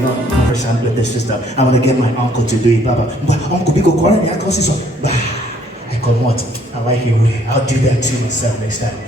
not conversant with the sister. I want to get my uncle to do it, Baba. But Uncle Biko calling me, I call this one. I come what? I like your way. I'll do that to myself next time.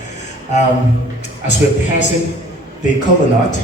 As we're passing the coconut,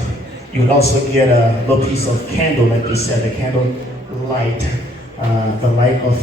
you will also get a little piece of candle, like they said, the candle light, the light of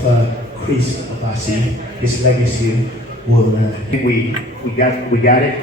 Chris Obasi. His legacy will. We got it.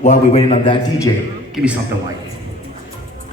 While we're waiting on that, DJ, give me something white.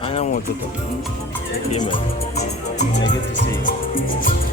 I don't want to talk. Yeah, man. I get to see.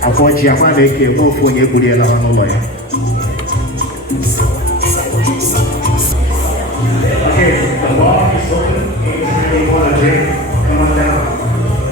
I want you to make a move for your good lawyer. Okay, the bar is open. Anytime you want to drink, come on down.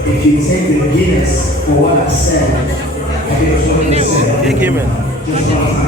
If you take the Guinness for what I said, I think what you said. Yeah, give me.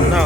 No.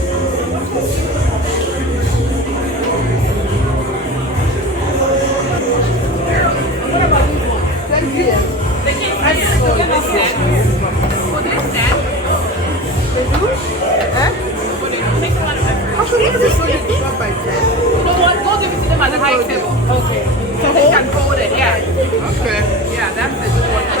Okay. So they can hold it, yeah. Okay. Yeah, that's the good one. I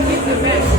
need the best.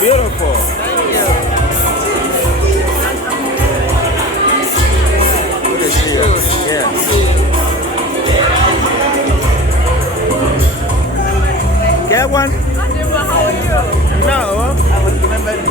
Beautiful. Look at you. Yeah. Get one? How are you? No. I was remembering.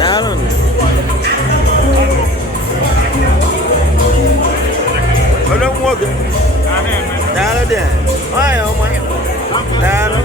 I don't know. I don't walk it. Dalo dia. Why, oh my. Dalo.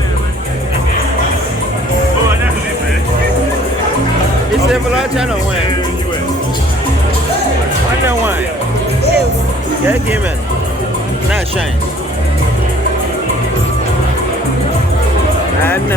It's a vlog channel when. Wonder why. Yeah, give it. Not shine. And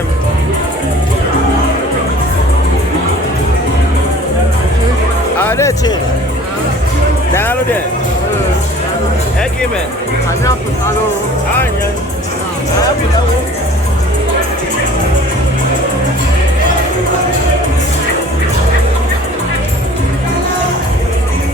that's it. Dalo dia. Hey, give it. I'm not for hello.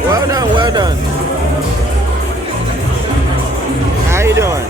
Well done, well done. How you doing?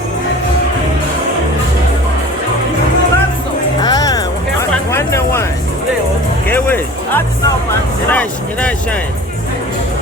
Wonder why. Get away. You're not shine.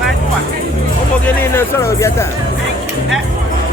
I'm getting in the sort of your time.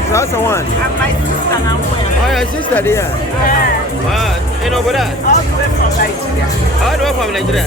That's the one. And my sister now. Oh, your sister there? Yeah. Wow, you know about that? All the way from Nigeria. All the way from Nigeria?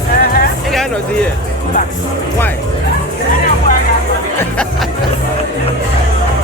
You got no here. Why?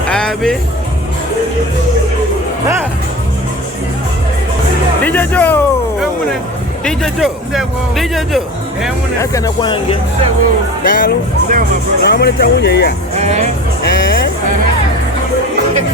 Abby? Ah! DJ Joe! DJ Joe! DJ Joe! I can't go and get Dalo. How many times are you here?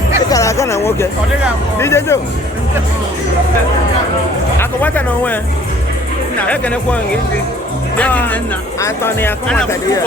I can't walk it. DJ Joe! I can watch it nowhere. I can't go and get I thought I come out here.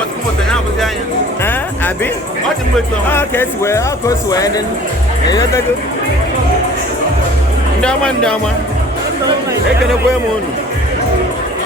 Abby? Okay, swear. I'll go swear. Then Dama. I can't go moon.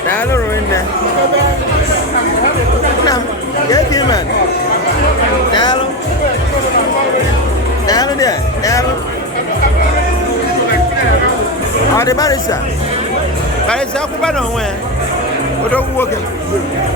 Dalo in there. Get him, man. Dalo there. Dalo. Oh, the barista. Barista, I'm going nowhere. What are you working?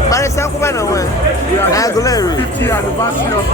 But it's not going away. We are here, 50th anniversary of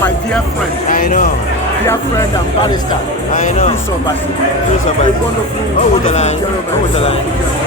my dear friend. I know. Dear friend and barrister. I know. Ozioma Obasi. A wonderful. Oh, with the line. Oh, with the line.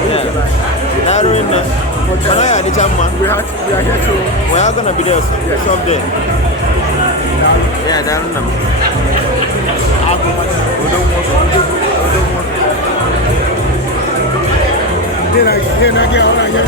Yeah. Now we're in there. But I had the man. We are here to. We are gonna be there someday. Yeah, that's them. We don't want. Then I get all I get.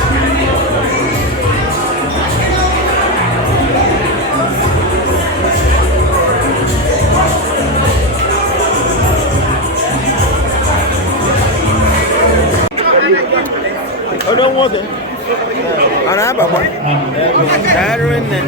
Oh, don't want it. I have a one. They're in there.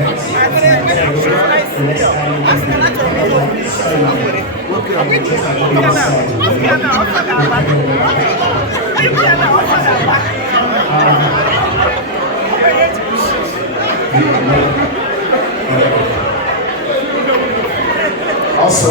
Also,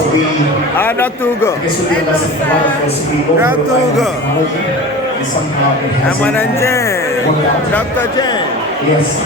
Dr. Ugo. this would be a lesson for all of us to be Dr. Ugo. and somehow Dr. Jen. Yes.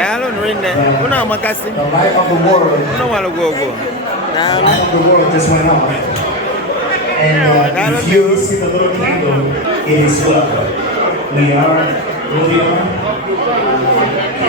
I don't know. Una makasi. The light of the world. No one will go. The light of the world just went on. And if you see the little candle, it is what we are moving on.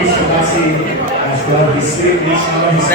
Ichie Nkeonyema as well. His spirit is on his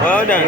Well done.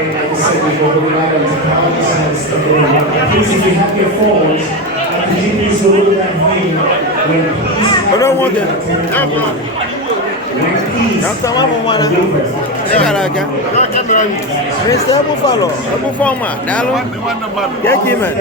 Please, if you have your phones, could you please go to that view when I don't want it. peace Dr. Mama, Mr. Buffalo, Bufoma, Dalo, Yakiman.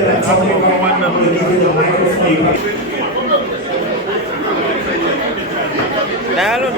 Dalo,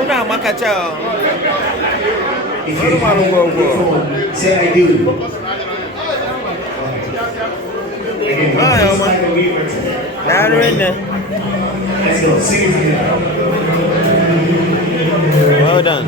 Una Makacha. if you have your phone, say I do. Dalo in there. Let's go, sing it here. Well done.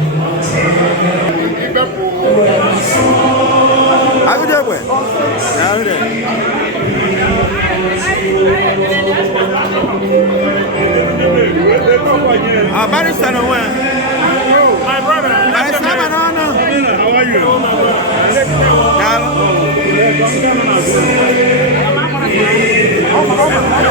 How you doing? How you doing? Barrister, no way. My brother. Barrister, no. How are you?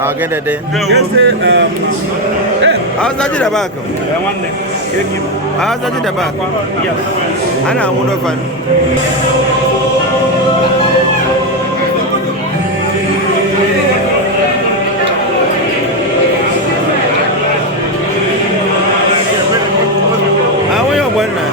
I'll get it there. How's that in the back? How's that in the back? I know I'm one fun. How are you going now?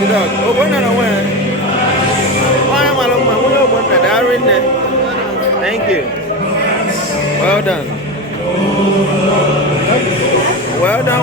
The dog. Oh, when I went. Why am I alone? They're in there. Thank you. Well done. Well done.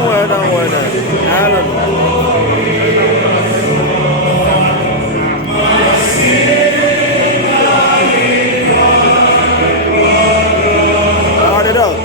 Oh, the dog.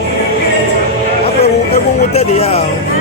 Everyone will tell you how.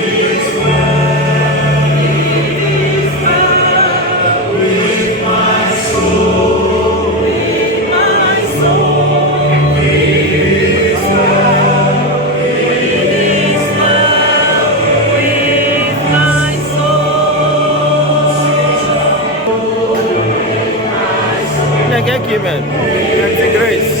Thank you, man. That's grace.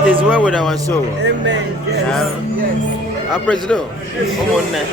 It is well with our soul. Amen. Yes. Our president. Come on now.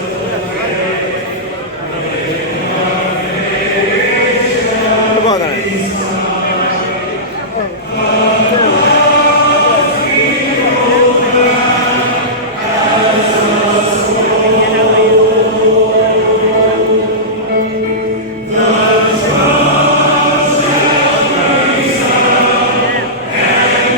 Come on, guys.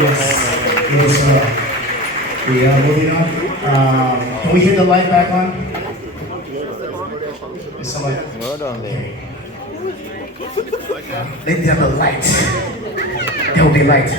Yes, sir. We are moving on. Can we hit the light back on? Is somebody? Hold on there. Let there be light. There will be light.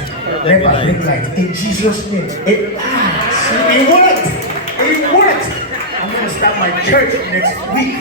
Let there be light. In Jesus' name. It worked. It worked. I'm going to start my church next week.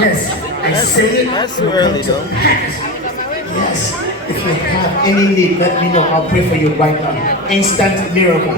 Yes. I say it. That's too early, though. Yes. If you have any need, let me know. I'll pray for you right now. Instant miracle.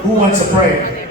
Who wants a prayer?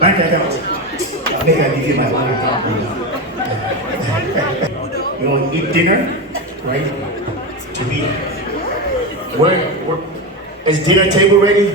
Bank account. I think I'll give you my bank account. You want to eat dinner? Right? To be. Where? Is dinner table ready?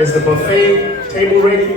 Is the buffet table ready?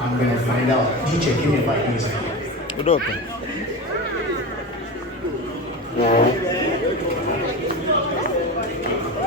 I'm going to find out. DJ, give me a mic, please. Good open.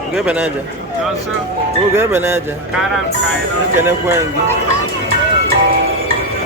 Good Benaja. Oh, good Benaja. Can I find you?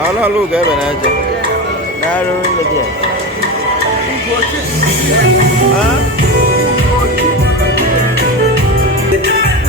I'll not look at Benaja. Now, in the day.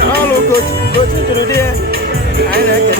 Hello, coach. Go to the day. I like it.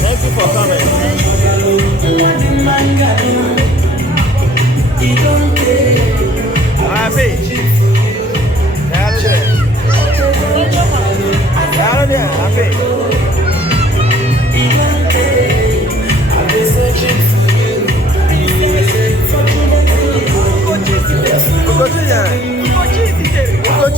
Thank you for coming. Happy.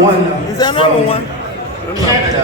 One from Canada.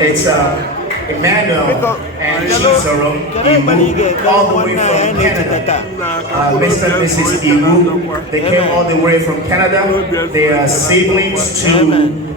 It's Emmanuel and Chizorum Ibu, all the way from Canada. Mr. and Mrs. Ibu, they came all the way from Canada. They are siblings to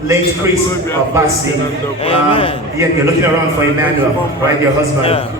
late Chris Obasi. Yeah, you're looking around for Emmanuel, right? Your husband.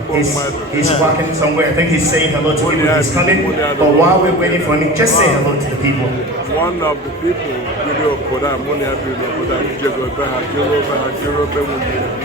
He's walking somewhere. I think he's saying hello to people. He's coming. But while we're waiting for him, just say hello to the people. One of the people,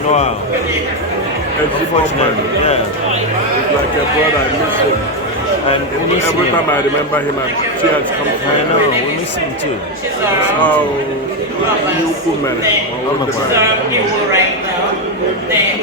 Wow. Unfortunately, yeah. It's like a brother, I miss him. And every time I remember him, tears come to me. I know, we miss him too.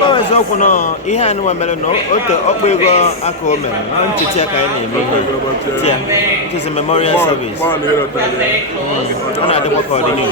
Oh, it's open. He had no melon. It is a memorial service. And I don't work on the new.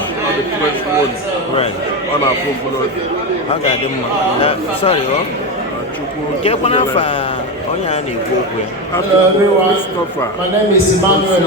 Right. Okay, sorry, hello everyone, my name is Emmanuel.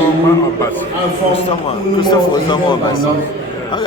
I'm from Chinonso Eduputa. and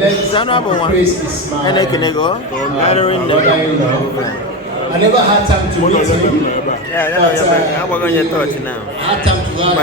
let's praise is my I never had time to meet him. Yeah, I'm going to touch now. I had time to learn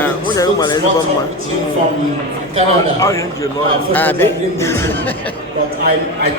from Canada. But I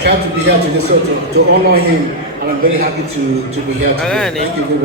tried to be here today so to honor him, and I'm very happy to be here today. Thank you very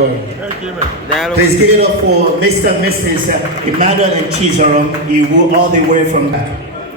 much. Please give it up for Mr. and Mrs. Emmanuel and Chizorum Ibu, all the way from back.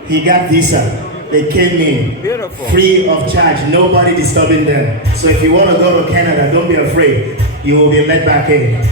He got visa. They came in free of charge, nobody disturbing them. So if you want to go to Canada, don't be afraid. You will be let back in.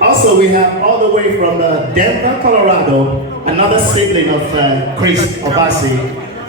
Also, we have all the way from Denver, Colorado, another sibling of Chris Obasi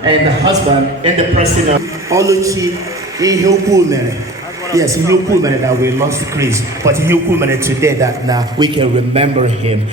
and the husband and the person of Oluchi Ichie. Yes, Nkeonyema that we lost Chris, but Nkeonyema today that now we can remember him.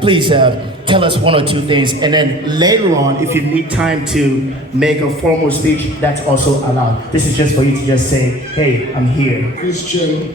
Please tell us one or two things, and then later on, if you need time to make a formal speech, that's also allowed. This is just for you to just say, hey, I'm here. Christian,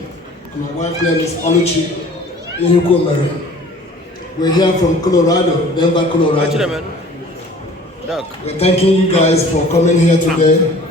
my wife's name is Oluchi Ichie. We're here from Colorado, Denver, Colorado. We're thanking you guys for coming here today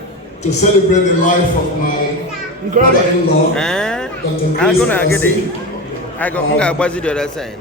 to celebrate the life of my brother-in-law, Dr. Chris Obasi. the other side.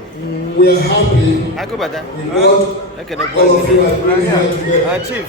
We are happy with what all of you are doing here today. Chief,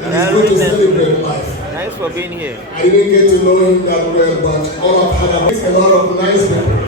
And it's good to celebrate life. Thanks for being here. I didn't get to know him that well, but all I've had is a lot of nice people.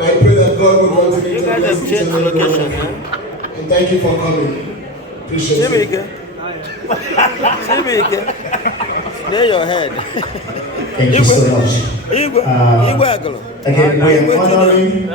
I pray that God will continue You to guys bless have each changed and every one location, of you. huh? And thank you for coming. Appreciate it. Lay your head. Thank you so much. Again, we are honoring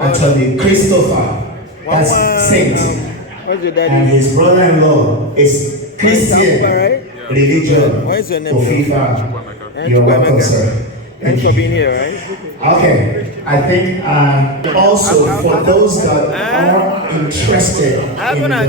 Atty. Christopher, that's Saint, What's your daddy? and his brother-in-law is Christian religion What's your name? Ofifa. You're welcome, sir. Thanks for being here, right? Okay, I think also for those that are interested in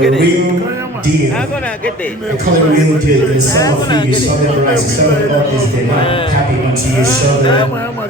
the real deal, I'm gonna get I there. call it real deal because some of you saw the price, some of others they're not happy until you saw the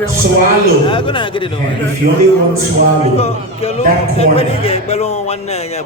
swallow. I'm gonna get it on. And if you only want swallow, that corner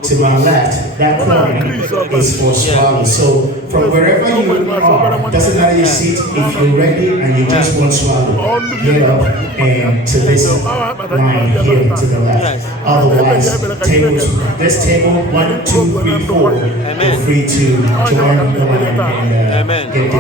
to my left, that corner is for swallow. So from wherever you are, doesn't matter your seat, if you're ready and you just want swallow, get up and to this line here to the left. Otherwise, tables, this table 1, 2, 3, 4, feel free to join the line and get it.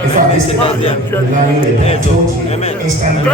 In fact, this is the line that I told you instantly.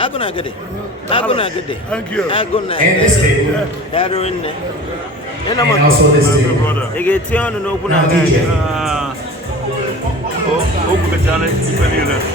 I'm gonna get it. I'm gonna get it. Thank you. I'm gonna And this table, that are in there. And and also this table. I get you on and open Now, up. DJ. Open the challenge.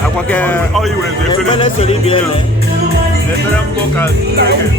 I walk out. Oh, you were there. Let's leave it. Let them walk out. Yeah.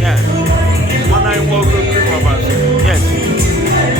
Yeah. Yes.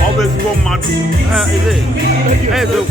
Always go mad. Is it? Hey, look.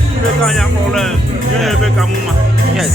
Yes.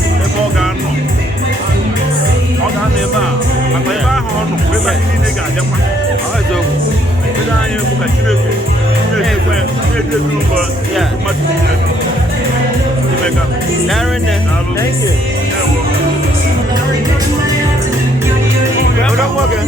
Darren, thank you. Well done, Walker.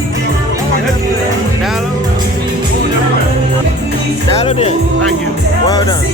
Dollar there. Thank you. Well done.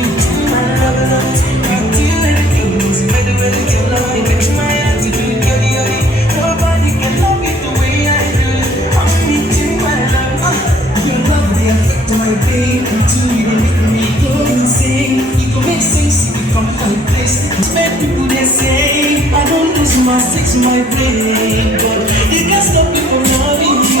My brain, but you can't stop me from loving you.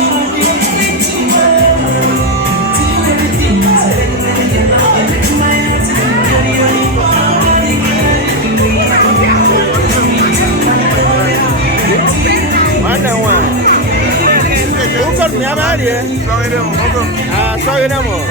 Sorry, no more.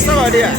Sorry, dear.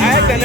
I can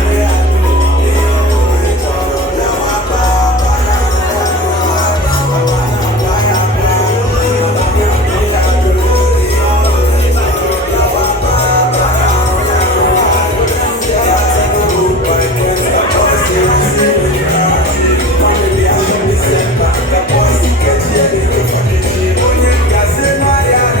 Yeah.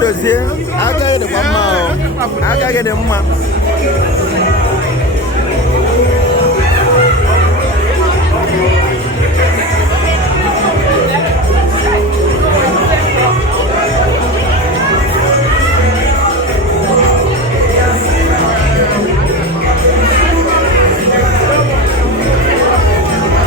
dozie. Aga get the mama. Aga get the mama.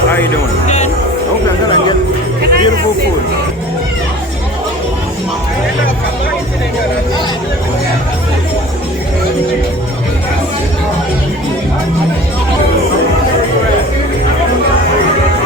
How you doing? Good. I hope you're gonna get beautiful food.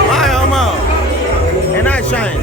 Hi, Oma. And I shine.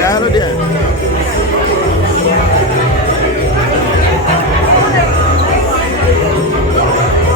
Hello there.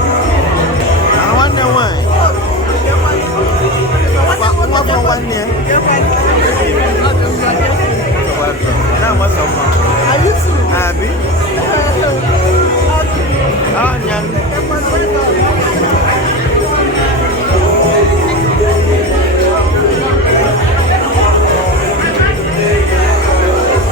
I wonder why. What from 1 year? Now what's up? Abby? Oh, young.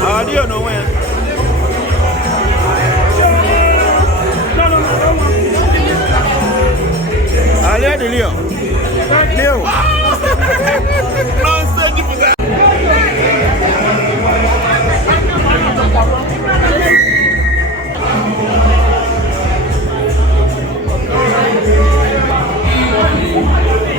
How do you know when? Allez, Leo. Leo.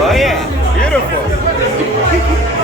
Oh yeah, beautiful.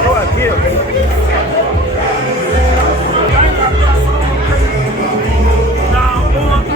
Oh, beautiful.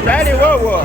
Daddy, whoa.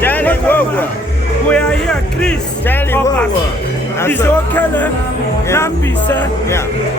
Daddy, whoa. We are here, Chris. Daddy, whoa. He's okay.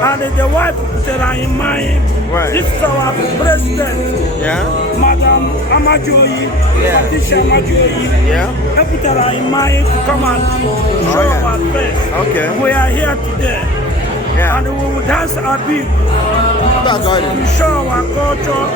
And the wife that in mind. Right. This is our president. Yeah. Madam Amajoyi. Yeah. Patricia Amajoyi. Yeah. They put her in mind to come and show our face. Okay. We are here today. Yeah. And we will dance a bit That's all. to show our culture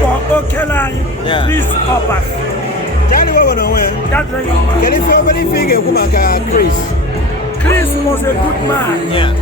for Okeline. Yeah. Please help us. Daddy, what the way? That's the Can you feel any figure come Chris? Chris was a good man. Yeah.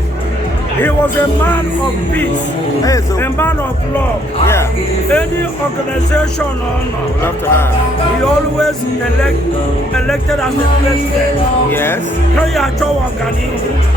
He was a man of peace, Hey, so a man of love. yeah. Any organization or not, Love to have. he always elected as the president. Yes.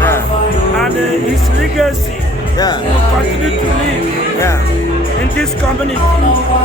Yeah. And his legacy Yeah. will continue to live Yeah. in this community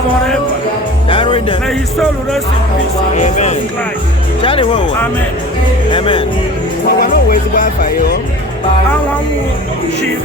forever. That right there. May his soul rest in peace in Jesus Christ. Daddy, what? Amen. Amen. We're not waiting for you. Our chief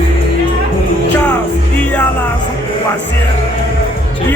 Charles Iyalas was here.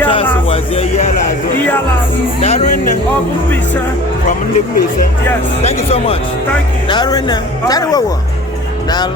Charles was here. Iyalas That right there. of Pisa. From the place. Yes. Thank you so much. Thank you. That right there. Daddy, what? Now.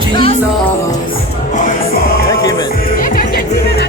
Jesus. Thank you, man.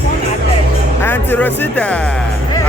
Auntie Rosita,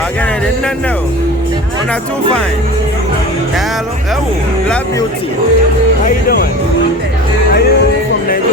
again, I didn't know. We're not too fine. Hello, Black Beauty. How you doing? Are you from Nigeria?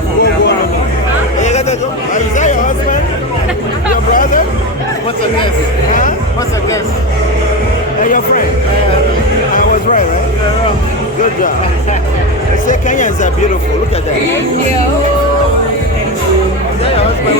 Is that your husband? Your brother? What's a guess? Huh? What's a guess? Your friend? I was right? Good job. I say Kenyans are beautiful. Look at that. Thank you. Is that your husband?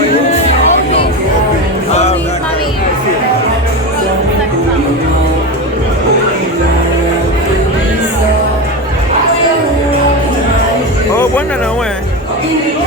Oh, one and one.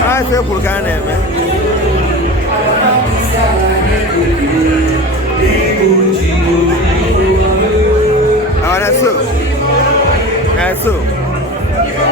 I feel for Ghana, man. Oh, that's so. That's so.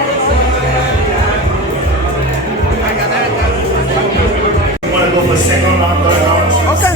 Want to go for second round, third round? Okay,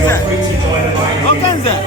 sir.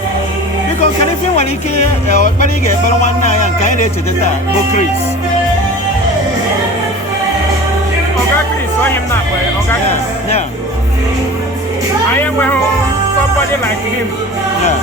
Because can you feel what he can, but he get, but one night and kind of to the time, go Chris. Yeah. I am with somebody like him. Yeah.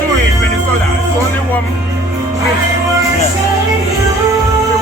Two in Minnesota. It's only one place. He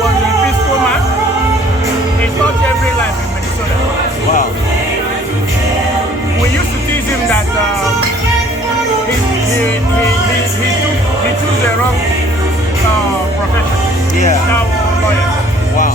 was a peaceful man. He touched every life in Minnesota. Wow. We used to tease him that he took the wrong profession. Yeah. Now lawyer. Wow.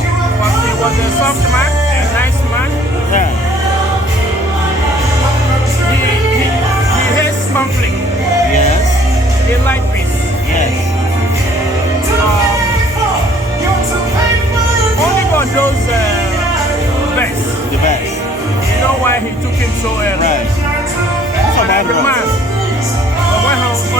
He was a soft man, a nice man. Yeah. He hates conflict. Yes. He likes peace. Yes. Only God knows best. The best. You know why he took him so early. Right. That's But about the man,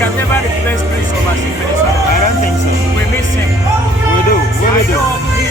can never replace Prince Obasi in Minnesota. I don't think so. We miss him. We do. I We do. know he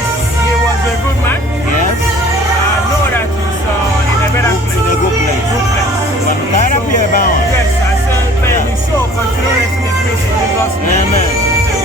was a good man. Yes. I know that he's in a better place. In a good place. Good place. But tied up here about. Yes, I said, may his soul continue resting in peace in Jesus' name. Amen.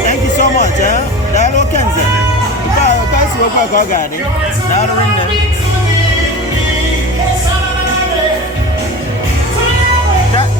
Thank you so much, huh? That all Kenza. Because we're quite good. Now the ring there.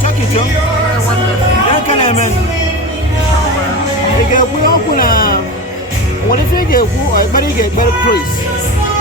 Chuck it, Joe. Yeah, can I mean? We open what if you get everybody get better praise?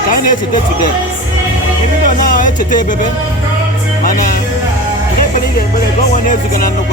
Can you today? If you don't know, it's a day, baby. And everybody get better. Go on there, you can undergo.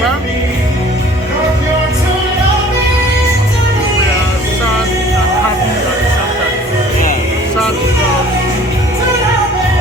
Well, we are sad and happy at the same time. Yeah. Sad because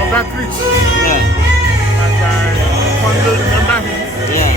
of that rich. Yeah. And I fondly remember him. Yeah.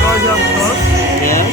Not here with us. Yes.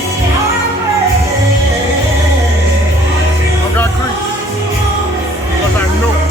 Of that rich. Because I know him.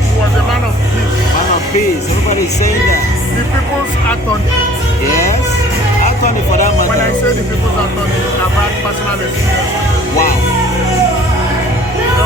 He was a man of peace. Man of peace. Everybody is saying that. The people's attorney. Yes. Attorney for that matter. When I say the people's attorney, I've had personal experience. Wow. In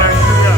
Nigeria,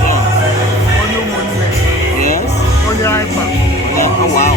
Yeah. only money, Yes. only iPad. Yeah. Oh wow.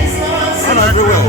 And everywhere.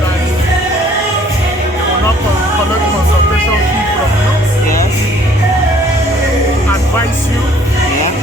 That they will not collect consultation fee from you, Yes. advise you, Yeah.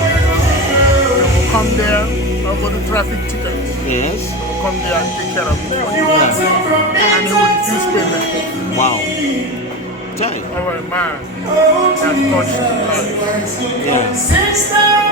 they will come there, or go to traffic tickets. Yes. Come there and take care of you. Yeah. And they will refuse payment. Wow. Tell you. Our man that touched life. Yeah.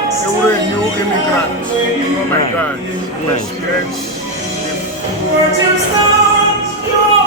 They were a new immigrant. Oh my Right. God. Yes. Experience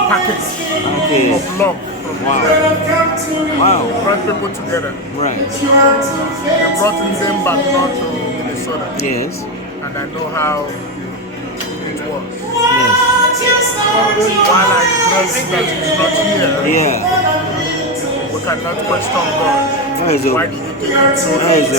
package Okay. of love from Wow. them. Wow. Brought people together. Right. They brought them back not to Minnesota. Yes. And I know how it was. Yes. While I trust that he's not here, Yeah. we cannot question God. Where is Why it? did you take him so Where is it?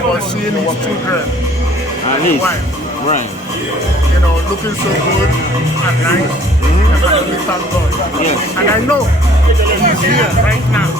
for seeing his children, At least. wife, Right. you know, looking so good and nice, and finally thank God. Yes. And I know he's here right now,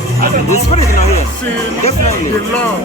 The spirit is not here. seeing Definitely. the love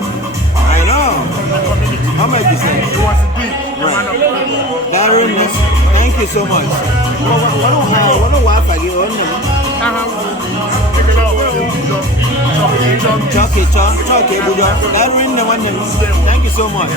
I know. of the community. How much you say? He was deep, the man of people. Very nice. Thank you so much. What do I forget on them? Chucky, Bujo. That ring the one. Thank you so much.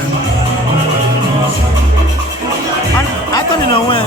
Atty, no when.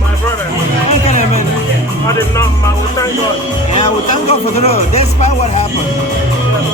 My brother. I did not, man. We thank God. Yeah, we thank God for the Lord, despite what happened.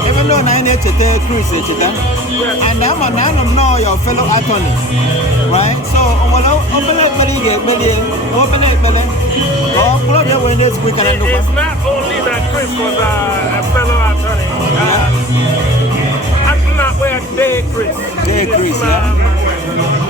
Even though I need to take Chris, and I'm not your fellow attorney, right? So, open up, it's not only that Chris was a fellow attorney. I'm not where they Chris.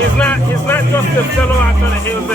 He's not just a fellow attorney. He was a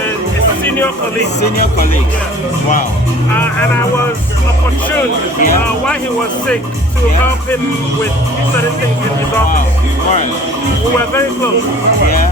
senior colleague. Senior colleague. Yeah. Wow. And I was opportune while he was sick to help him with certain things in his office. Right. We were very close. Yeah.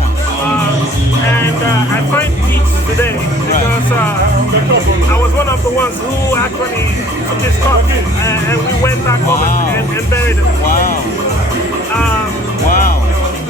And I find peace today because I was one of the ones who actually took his corpse and we went back home and buried him. Wow.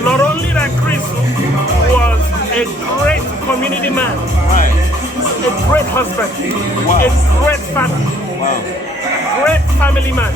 Not only that Chris was a great community man, a great husband, a great father, great family man.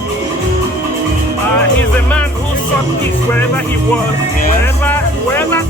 He's a man who sought peace wherever he was, wherever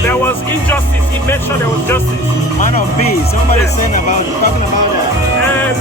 there was injustice, he made sure there was justice. Man of peace, somebody's talking about that. And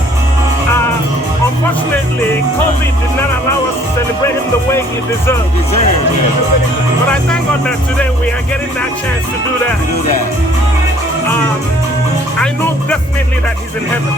unfortunately, COVID did not allow us to celebrate him the way he deserved. But I thank God that today we are getting that chance to do that. I know definitely that he's in heaven.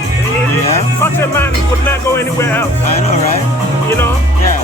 Such a man would not go anywhere else. I know, right? You know? Yeah.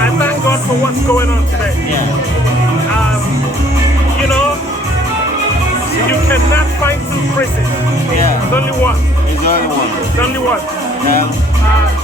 I thank God for what's going on today. Yeah. You know, you cannot find two Chris's. Yeah. There's only one. There's only one. There's only one. Yeah.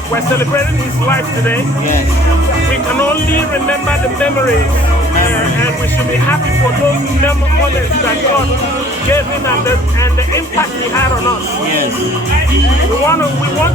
We're celebrating his life today. Yes. We can only remember the memories. And we should be happy for those moments that God gave him and the impact he had on us. Yes. We want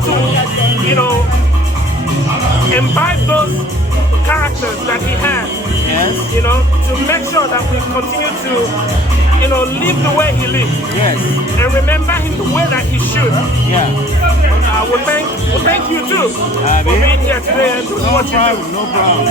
to, you know, imbibe those characters that he had. Yes. You know, to make sure that we continue to, you know, live the way he lived. Yes. And remember him the way that he should. Yeah. We thank you too for being here today and doing what you do. No problem.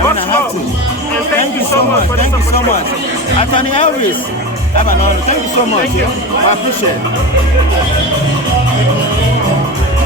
Much love. And thank you so much for this opportunity. opportunity. Thank you so much. Attorney Elvis, have an honor. Thank you so much. Thank you. I appreciate it.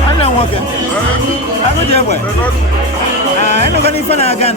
I'm not working. I'm not there. I'm not going to find again.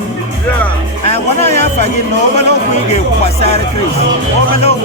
And when I have again, overlook we get Pasar Chris. Overlook.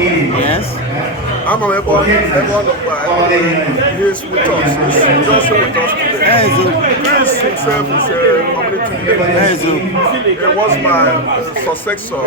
Yes. I'm a boy. He's with us. He's just with us today. Chris himself is a community leader. He was my successor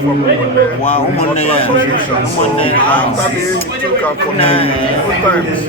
from the after me, he took up for me 2 times.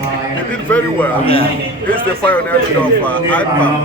And he did very well. He's the pioneer of IPAM.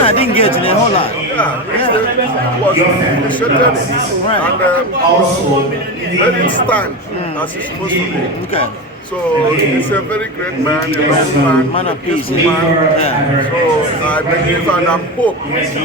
I didn't get in a whole lot. Was initiated and also let it stand as it's supposed to be. Okay. So he's a very great man, a man of peace. So I believe and I hope that he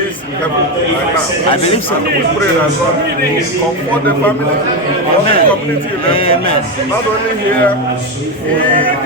is in heaven right now. I believe so. And we pray that God will comfort the family, all the community. Amen. Not only here, he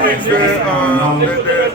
is the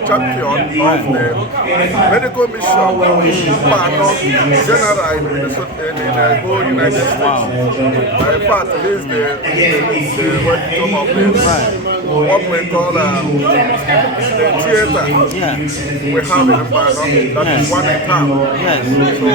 champion of the medical mission part of general in the whole United States. In fact, he is the what we call the theater. We have in Ibadan, that is one in town. So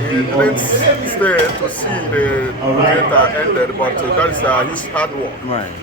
he didn't stay to see the theater ended, but that is his hard work.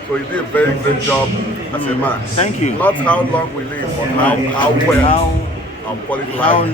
So he did a very great job as a man. Thank you. Not how long we live, but how well. Quality life.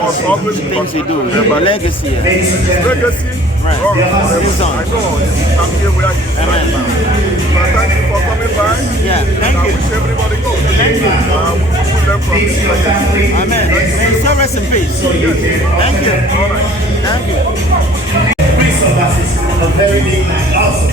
Must always things we do. Legacy. Legacy. Right. I know. I'm here where he is right now. Thank you for coming by. Thank you. I wish everybody good. Thank you. Put them from this legacy. Amen. May so rest in peace. Thank you. All right. Thank you. Prince of that is a very big man. Also,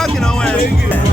Lucky no way.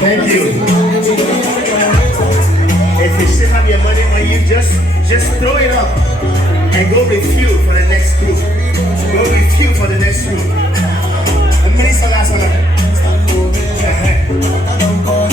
Thank you. If you still have your money on you, just throw it up and go refuel for the next group. Go refuel for the next group.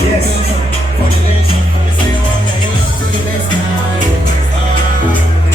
Yes.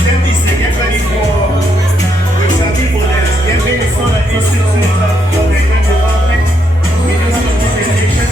Then we say get ready for some people that get ready for the Institute of Government Development. We do have a presentation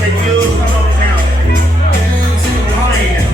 that you come up now. Fine.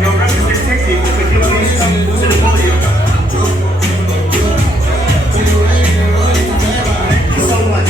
Your representative, could you please come to the podium? Thank you so much.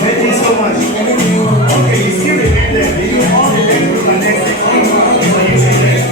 Thank you so much. Okay, you still remain there. You all the next group are next. So you stay there.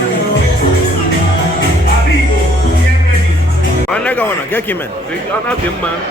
Abigo, get ready.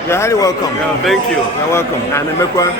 You're highly welcome. Yeah, thank you. You're welcome. And Mekwan.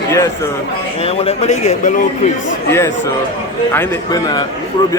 Yes, sir. And well, let me get below Chris. Yes, sir. I need to be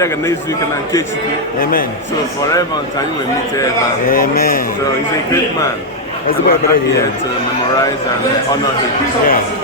a next week and catch you. Amen. So forever until you will meet here. Amen. So he's a great man. What's about here to memorize and honor him.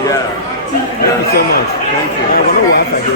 Yeah. Thank you so much. Thank you. I don't know what I do.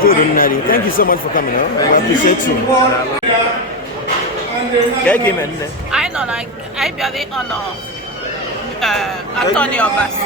Jude Nadi. Thank you so much for coming. I appreciate you. I know, like, I barely honor Atty. Obasi.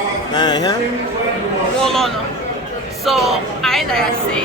So I say,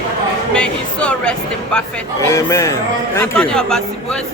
may his soul rest in perfect peace. Amen. Thank you. Atty. Obasi was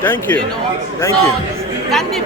Thank you. You know, thank so you. Can it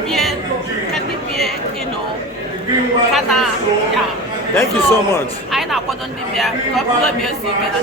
be, you know, yeah. Thank you so much. I know what on the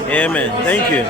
Amen. Thank you.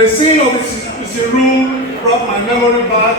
A scene of this room brought my memory back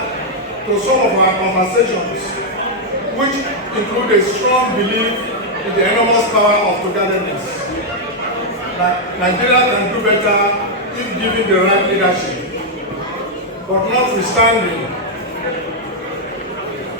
to some of our conversations, which include a strong belief in the enormous power of togetherness. That Nigeria can do better if given the right leadership. But notwithstanding,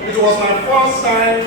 it was my first time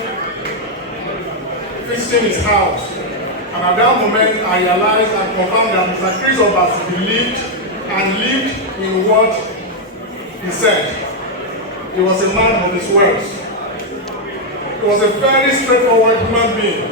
visiting his house, and at that moment I realized and confirmed that Mr. Chris Obasi believed and lived in what he said. He was a man of his words. He was a very straightforward human being.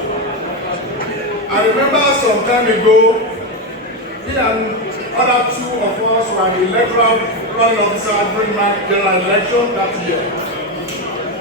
I remember some time ago, he and other two of us were the electoral running officer during my general election that year.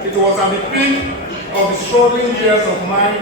It was at the peak of the struggling years of mine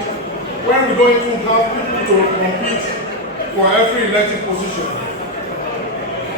when we don't even have people to compete for every elected position.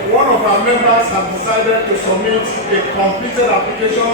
One of our members had decided to submit a completed application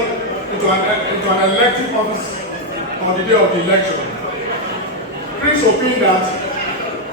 into an elective office on the day of the election. Chris opined that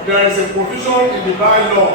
there is a provision in the bylaw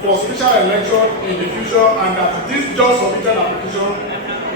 for special election in the future and that this just submitted application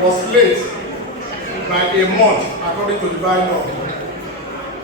was late by a month according to the bylaw.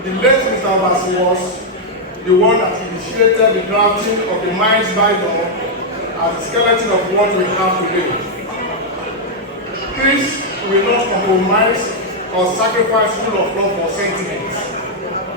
The late Mr. Obasi was the one that initiated the drafting of the mines bylaw as the skeleton of what we have today. Chris will not compromise or sacrifice rule of law for sentiments.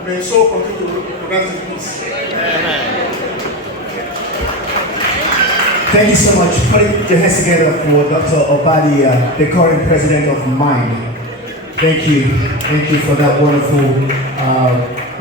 May so continue to progress in peace. Amen. Thank you so much. Put your hands together for Dr. Obadi, the current president of MIND. Thank you. Thank you for that wonderful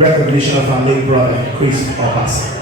recognition of our late brother, Chris Obasi.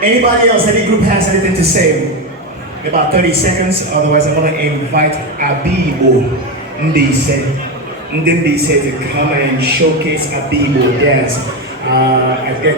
Anybody else, any group has anything to say? About 30 seconds, otherwise I'm going to invite Abibo Ndise to come and showcase Abibo. Yes.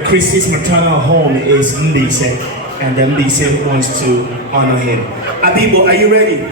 Chris's maternal home is Ndise, and then Ndise wants to honor him. Abibo, are you ready?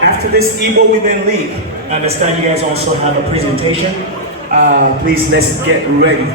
After this Igbo women leave, I understand you guys also have a presentation. Please, let's get ready.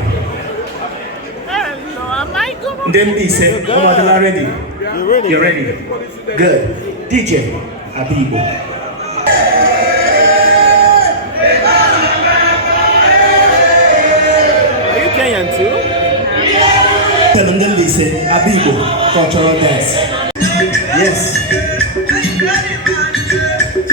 Then he said, oh, are you ready? You're ready. You're ready. Good. DJ Abibo. Are you Kenyan too? Tell them then they say Abibo, cultural dance. Yes.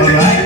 All right.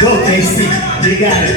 Go. AC. You got it.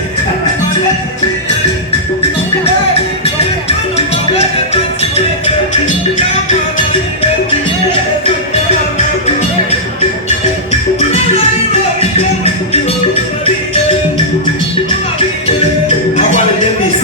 How about the ladies?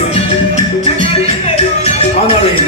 Honoring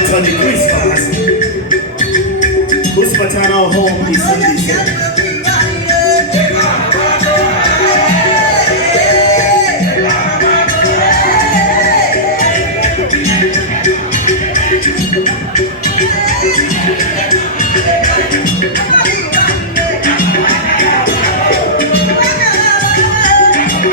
Atty. Christmas, whose maternal home is in this.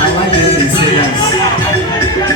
I like it when you say that.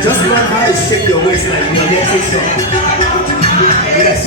Just learn how to shake your waist like you're getting short. Yes.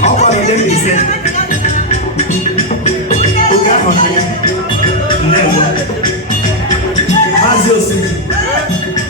How about the ladies here? Who got her hand? Never. How's your seat?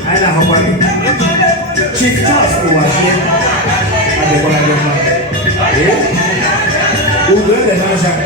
I know how about it. Chief Charles who was here. I don't know. Yeah? Who got the hands up?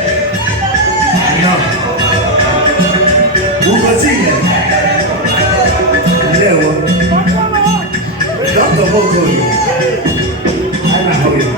No. Who got it? Never. Dr. Mogo. I know how you.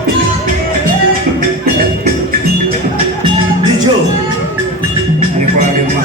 Joe, and if I get my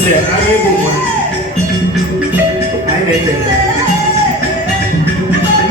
say, I'm able to. I'm able to.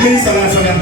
Miss Alasana.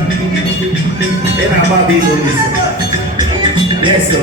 And I'm about to do this. Yes, so.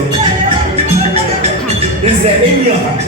This is in your heart.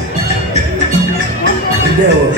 There.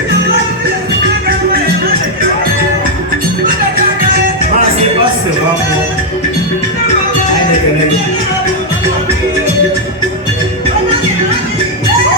Mas eu posso ser bom. I'm able to.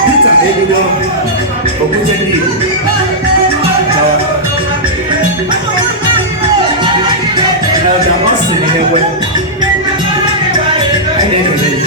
Peter, able to. Now the Austin here went. I never did.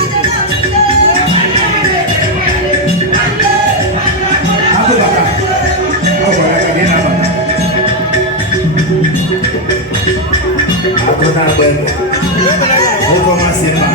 Aku bakal. Oh, bakal dia nama. Aku nak ber. Aku masih mah.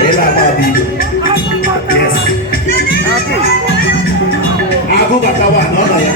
Ela babi. Yes. Aku bakawan, no ya.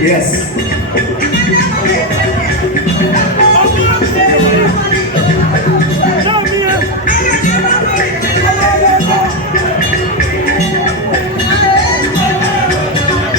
Yes.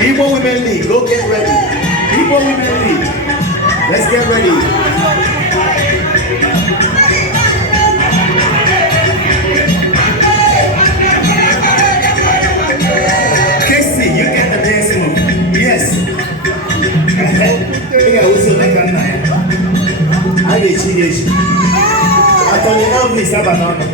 Igbo Women League, go get ready. Igbo Women League, let's get ready.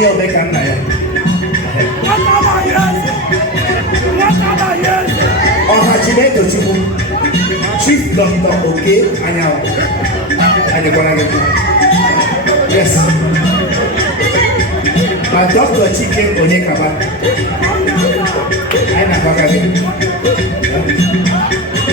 Senior Bekanaya. Ohachineto Chibu, Chief Doctor Okay, Anyao. Yes. My doctor Ichie Nkeonyema. I know what I mean.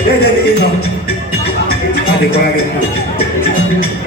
Then you know.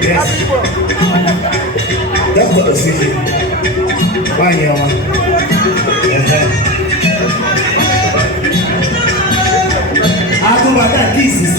Yes. Doctor Ozioma. Why you want? Aku makan kisis.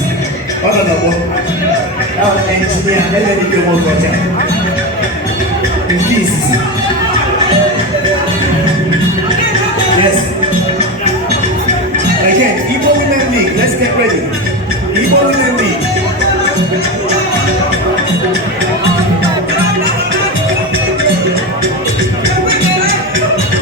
What are the book? Our engineer, and then you can work on that. Kisis. Yes. Again, Igbo Women League. Let's get ready. Igbo Women League.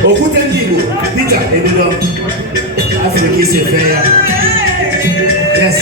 Okuten Igbo. Peter, Ebudo. Africa is a fair. Yes.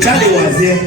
Charlie was here.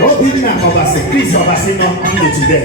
Oh, Ozioma Obasi, please Obasi no under today.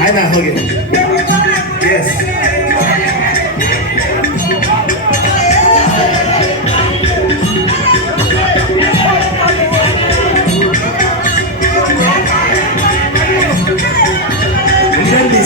I know hug it. Yes.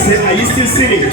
Are you still sitting?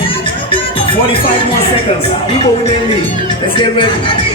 45 more seconds. People Women League. Let's get ready.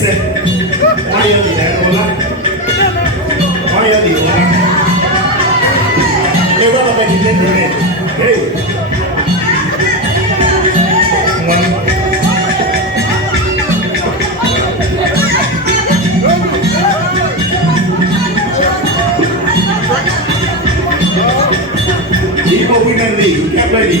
Igbo Women League, get ready.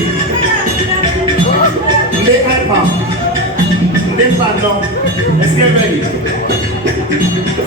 Let's get ready.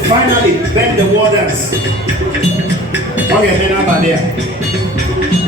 Finally, bend the waters. Okay, then over there.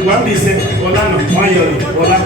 What is it? Olano, why are you? Ola.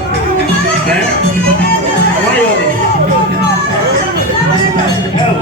Eh? Why are you? Help.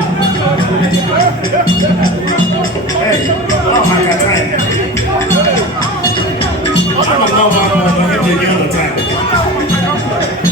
Hey, oh my God, time. I'm not going to all the time.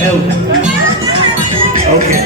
Help. Okay.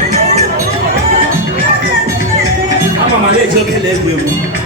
I'm on my legs, okay, let's go.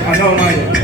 I don't mind.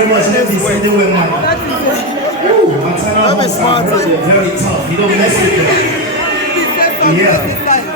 very much. Let me send you with man. Maternal homes are very tough. You don't mess with them. Yeah.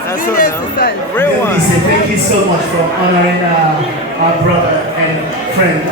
That's all now. Real one. Thank you so much for honoring our brother and friend.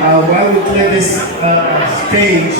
While we clear this stage,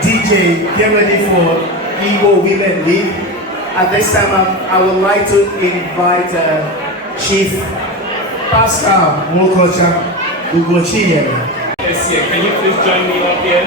DJ, get ready for Igbo Women League. At this time, I would like to invite Chief Pascal Mokocha Ugochinyere. Yes, yeah. Can you please join me up here?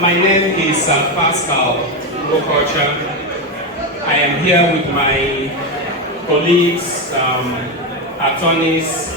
My name is Pascal Mokocha. I am here with my colleagues, attorneys,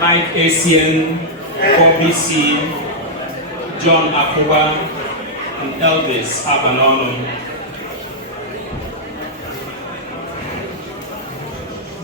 Mike Ozioma Obasi, John Akuba, and Elvis Abanono.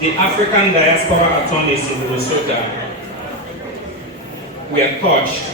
The African diaspora attorneys in Minnesota were touched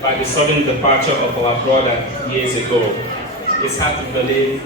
by the sudden departure of our brother years ago. It's hard to believe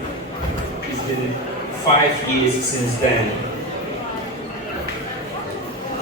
it's been 5 years since then.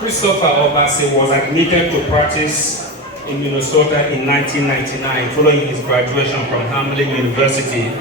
Christopher Obasi was admitted to practice in Minnesota in 1999 following his graduation from Hamlin University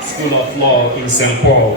School of Law in St. Paul.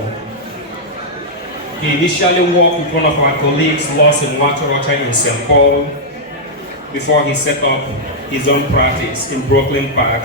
He initially worked with one of our colleagues, Lawson Watorocha in St. Paul, before he set up his own practice in Brooklyn Park,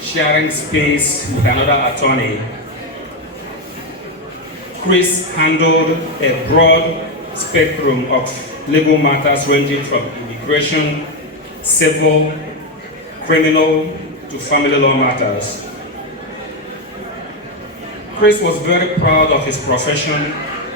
sharing space with another attorney. Chris handled a broad spectrum of legal matters ranging from immigration, civil, criminal, to family law matters. Chris was very proud of his profession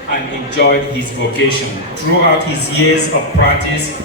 and enjoyed his vocation. Throughout his years of practice,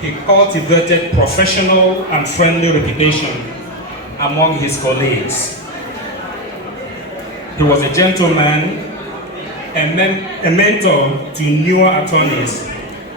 he cultivated professional and friendly reputation among his colleagues. He was a gentleman, a mentor to newer attorneys,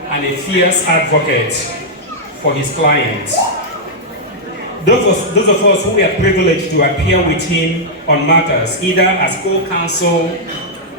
and a fierce advocate for his clients. Those of us who were privileged to appear with him on matters, either as co-counsel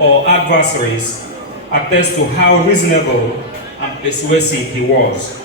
or adversaries, attest to how reasonable and persuasive he was.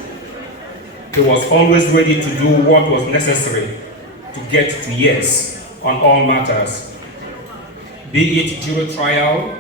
He was always ready to do what was necessary to get to yes on all matters, be it jury trial,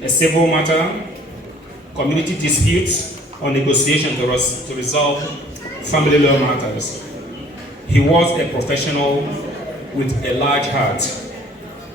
a civil matter, community disputes, or negotiation to resolve family law matters. He was a professional with a large heart,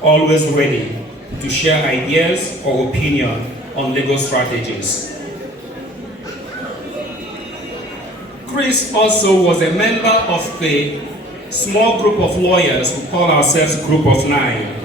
always ready to share ideas or opinion on legal strategies. Chris also was a member of a small group of lawyers who call ourselves Group of 9.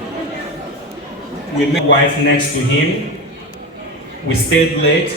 We met wife next to him. We stayed late,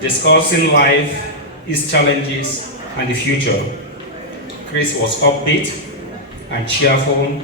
discussing life, its challenges, and the future. Chris was upbeat and cheerful.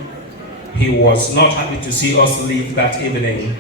He was not happy to see us leave that evening,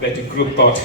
but the group thought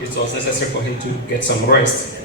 it was necessary for him to get some rest.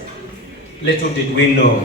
Little did we know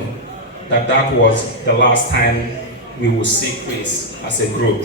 that that was the last time we would see Chris as a group.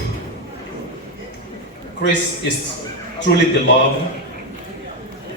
Chris is truly beloved.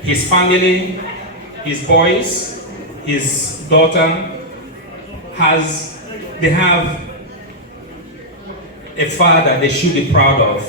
His family, his boys, his daughter, they have a father they should be proud of.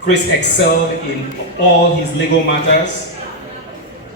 Chris excelled in all his legal matters.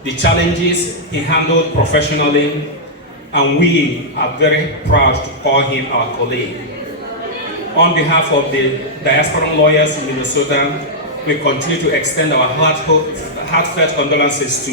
The challenges he handled professionally, and we are very proud to call him our colleague. On behalf of the diaspora lawyers in Minnesota, we continue to extend our heartfelt condolences to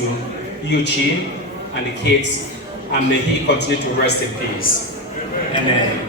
Ichie and the kids, and may he continue to rest in peace. Amen.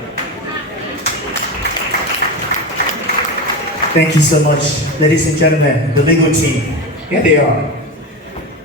Thank you so much, ladies and gentlemen, the legal team. Here they are.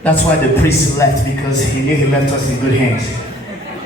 That's why the priest left, because he knew he left us in good hands.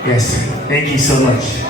Yes, thank you so much.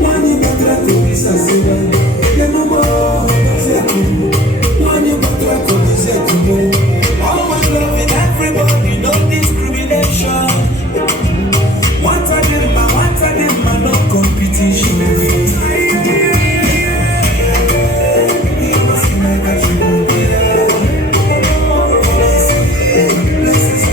One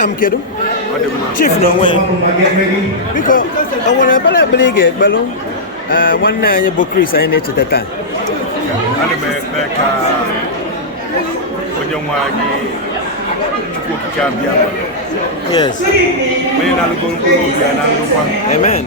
I'm kidding. Chief no way. Because I want to believe it, balloon. One night you book Chris, I need to that time. Yes. Amen.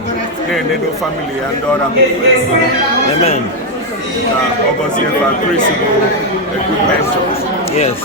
Family and amen. Obviously, Chris, a good mentor. Yes.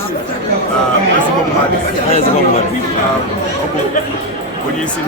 When you see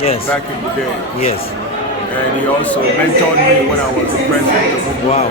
yes. Back in the day. Yes. And he also mentored me when I was the president. Wow.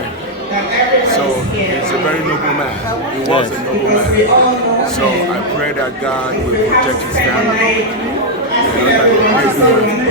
So he's a very noble man. He was a noble man. So I pray that God will protect his family.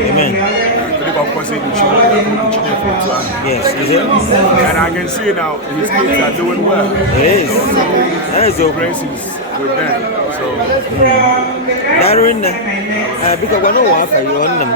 Amen. Yes, is it? And I can see now his kids are doing well. It is. That is so grace is with them. So because we know what you want them.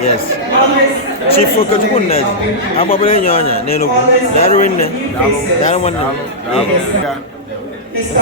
Yes. Chief for Kachukunaj. I'm a Neno. Darwin.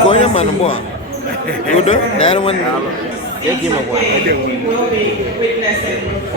Going man more. Good, that one. Take him away. No.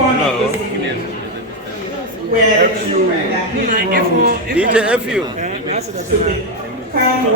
DJ FU.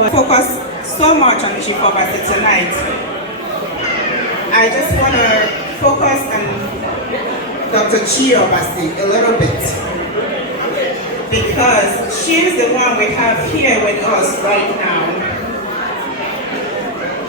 Focus so much on Chief Obasi tonight. I just want to focus on Dr. Ichie Obasi a little bit, because she's the one we have here with us right now.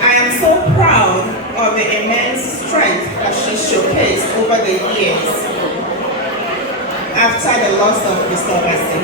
I am so proud of the immense strength that she showcased over the years after the loss of Mr. Obasi.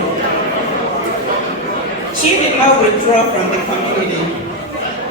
She did not withdraw from the community,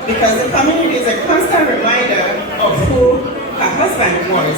because the community is a constant reminder of who her husband was.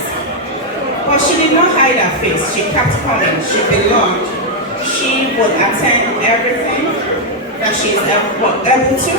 But she did not hide her face. She kept coming. She belonged. She would attend everything that she is able to.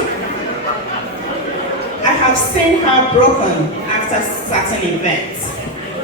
I have seen her broken after certain events,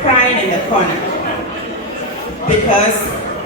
crying in the corner, because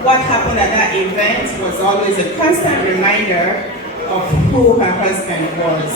what happened at that event was always a constant reminder of who her husband was.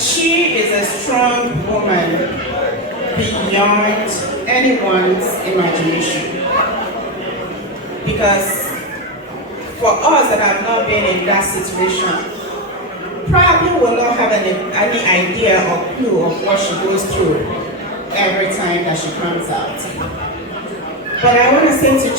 She is a strong woman beyond anyone's imagination, because for us that have not been in that situation, probably will not have any idea or clue of what she goes through every time that she comes out. But I want to say to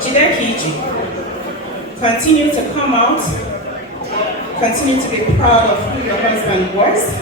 Chidekiji, continue to come out, continue to be proud of who your husband was,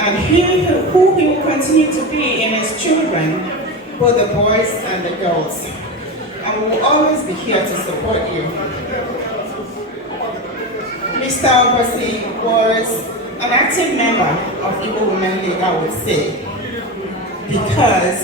and who he will continue to be in his children, both the boys and the girls. And we will always be here to support you. Mr. Obasi was an active member of Igbo Women League, I would say, because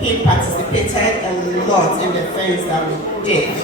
he participated a lot in the things that we did,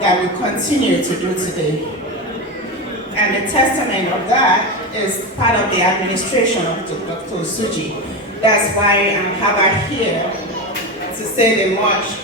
that we continue to do today. And the testament of that is part of the administration of Dr. Suji. That's why I have her here to say the much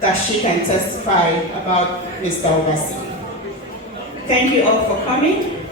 that she can testify about Mr. Obasi. Thank you all for coming.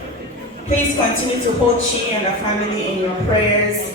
Please continue to hold Chi and the family in your prayers.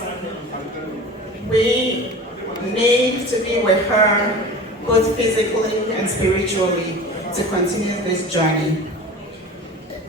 We need to be with her, both physically and spiritually, to continue this journey.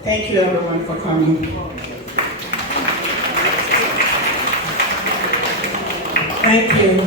Thank you everyone for coming. Thank you.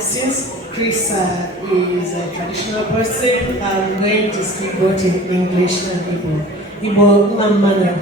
Since Chris is a traditional person, I'm going to speak both in English and Igbo. Igbo Mamana.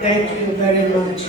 Thank you very much.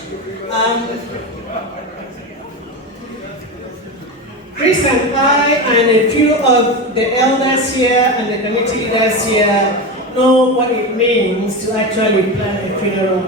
Chris and I and a few of the elders here and the community leaders here know what it means to actually plan a funeral.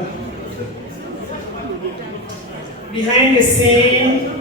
Behind the scene,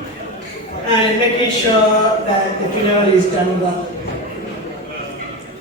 and making sure that the funeral is done well.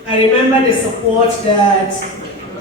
I remember the support that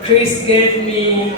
Chris gave me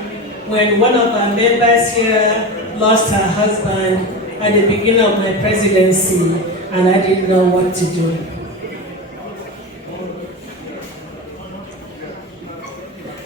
when one of our members here lost her husband at the beginning of my presidency, and I didn't know what to do.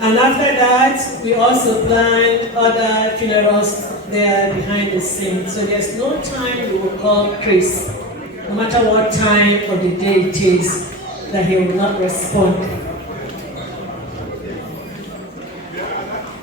And after that, we also planned other funerals there behind the scenes. So there's no time we will call Chris, no matter what time of the day it is, that he will not respond.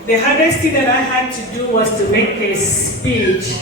The hardest thing that I had to do was to make a speech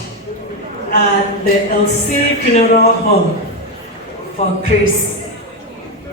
at the LC funeral home for Chris.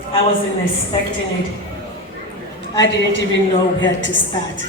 I wasn't expecting it. I didn't even know where to start.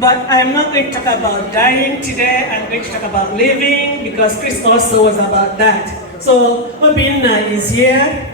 But I'm not going to talk about dying today. I'm going to talk about living, because Chris also was about that. So Obinna is here.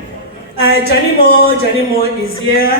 Johnny Mo is here.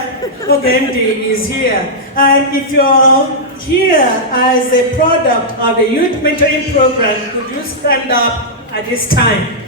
Ogendi is here. And if you're here as a product of the youth mentoring program, could you stand up at this time?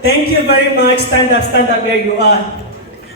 Thank you very much. Stand up where you are.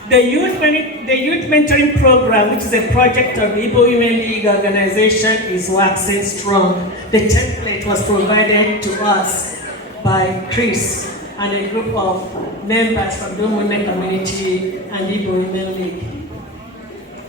The youth mentoring program, which is a project of the Igbo Women League organization, is waxing strong. The template was provided to us by Chris and a group of members from the Women community and Igbo Women League.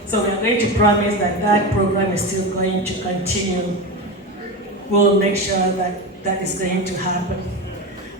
So we are going to promise that that program is still going to continue. We'll make sure that that is going to happen.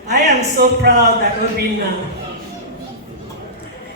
I am so proud that Obinna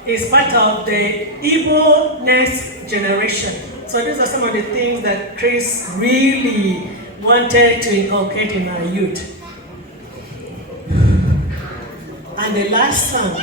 is part of the Igbo next generation. So these are some of the things that Chris really wanted to inculcate in our youth. And the last song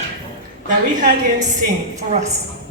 that we had him sing for us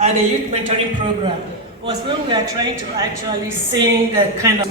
at the youth mentoring program was when we are trying to actually sing that kind of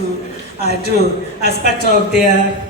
do as part of their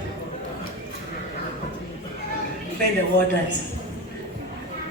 bend the waters.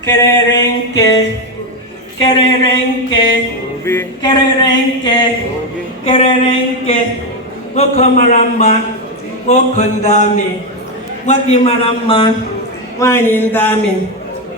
Kererenke, kererenke, kererenke, kererenke, woko marama, woko ndami, waki marama, wine ndami,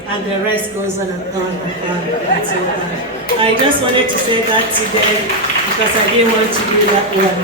and the rest goes on and on and on and so on. I just wanted to say that today because I didn't want to do that one.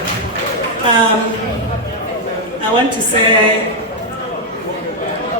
I want to say,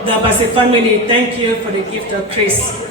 the Obasi family, thank you for the gift of Chris.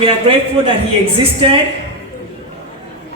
We are grateful that he existed.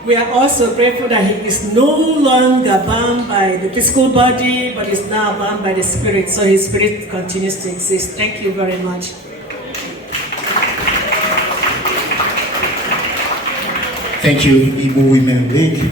We are also grateful that he is no longer bound by the physical body, but is now bound by the spirit, so his spirit continues to exist. Thank you very much. Thank you, Igbo Women League.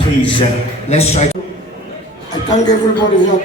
Please, let's try. I thank everybody here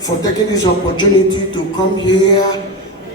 for taking this opportunity to come here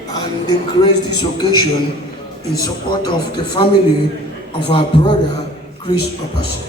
and grace this occasion in support of the family of our brother, Chris Obasi.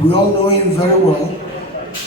We all know him very well.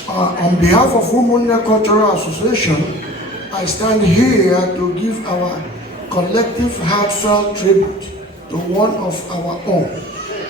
On behalf of Women Cultural Association, I stand here to give our collective heartfelt tribute to one of our own,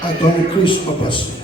Atty. Chris Obasi.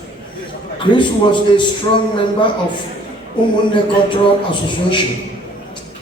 Chris was a strong member of Women Cultural Association.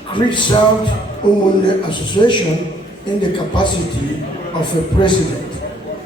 Chris served Women Association in the capacity of a president,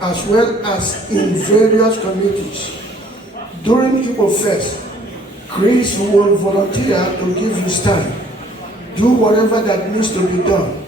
as well as in various committees. During Igbo Fest, Chris will volunteer to give his time, do whatever that needs to be done.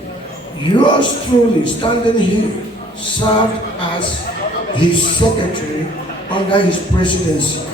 Yours truly, standing here, served as his secretary under his presidency.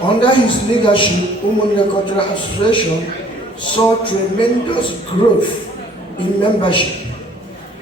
Under his leadership, Women Cultural Association saw tremendous growth in membership.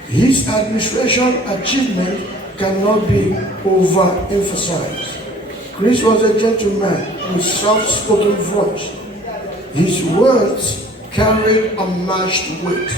His administration achievement cannot be overemphasized. Chris was a gentleman with soft-spoken voice. His words carried unmatched weight.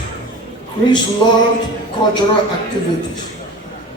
Chris loved cultural activities.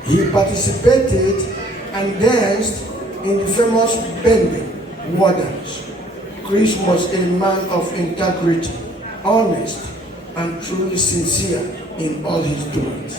He participated and danced in the famous Bending Wardens. Chris was a man of integrity, honest, and truly sincere in all his doings.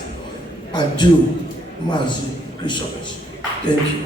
Adieu, Mazi Chris Obasi. Thank you.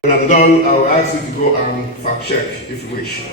When I'm done, I will ask you to go and fact check if you wish.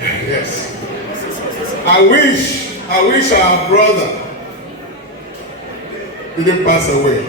Yes. I wish our brother didn't pass away.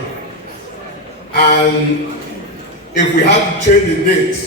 And if we have to change the date,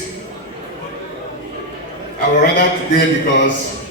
I would rather today because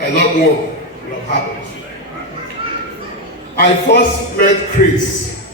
a lot more will have happened. I first met Chris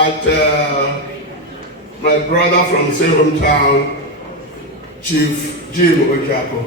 at my brother from the same hometown, Chief Jim Ojako,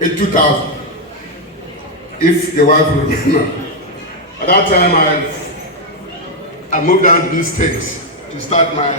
in 2000, if your wife will remember. At that time, I moved down to the States to start my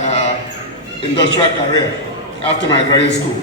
industrial career after my graduate school.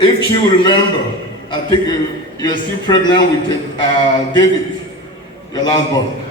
If you remember, I think you are still pregnant with David, your last born.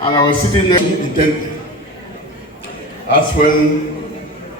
And I was sitting there intently. That's when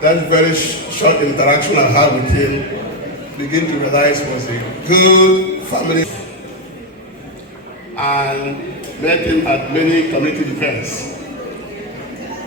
that very short interaction I had with him began to realize was a good family, and met him at many community events.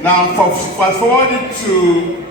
Now, fast forwarded to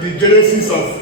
the genesis of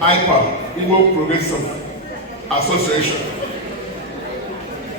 IPA, Igbo Progressive Association.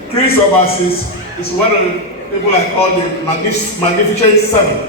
Chris Obasi is one of the people I call the Magnificent Seven.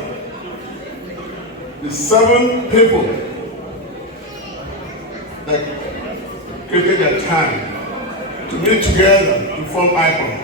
The 7 people that created their time to meet together to form IPA.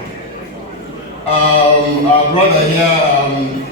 Our brother here,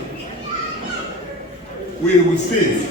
with Steve,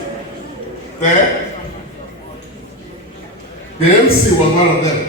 there. The MC was one of them.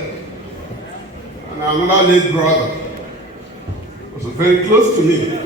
And another late brother was very close to me,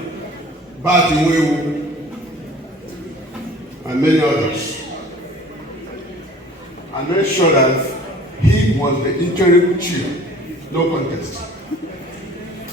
Bati Wewu, and many others. I made sure that he was the interim chief, no contest.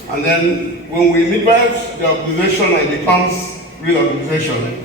And then when we midwives the organization and it becomes real organization,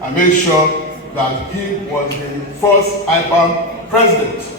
I made sure that he was the first IPA president.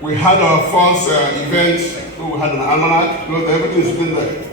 We had our first event, we had an almanac, everything's been there.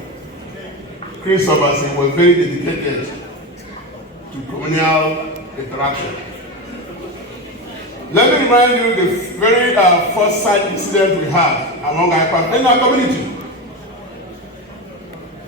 Chris Obasi was very dedicated to communal interaction. Let me remind you the very first side incident we had among IPA in our community.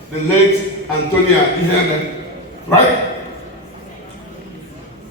The late Antonia Ihene, right?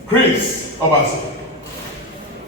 Chris Obasi,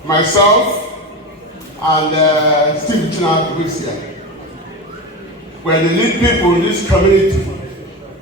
myself, and Steve Chinonso Eduputa were the lead people in this community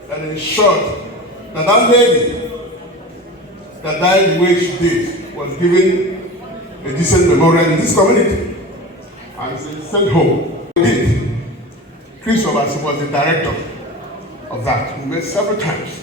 that ensured that that lady that died the way she did was given a decent memorial in this community and sent home. Indeed, Chris Obasi was the director of that. We met several times.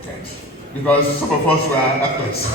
Thanks. Because some of us were actors.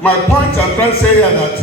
My point I'm trying to say here that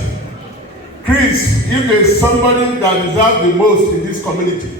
Chris, if there's somebody that deserves the most in this community,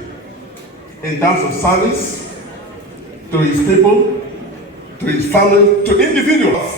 in terms of service, to his people, to his family, to individuals,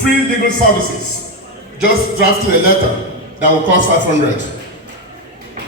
free legal services, just drafted a letter that will cost 500.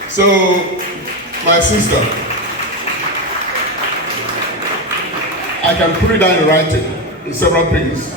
So, my sister, I can put it down in writing in several pages,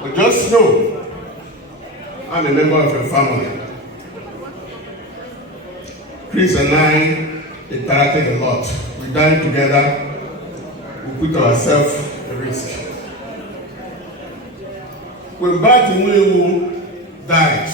but just know I'm a member of your family. Chris and I interacted a lot. We dined together, we put ourselves at risk. When Batiwewu died,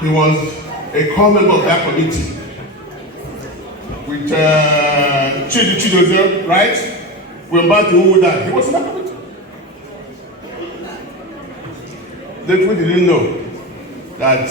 he was a core member of that committee with Chidozie, right? When Batiwewu died, he was in that committee. They didn't know that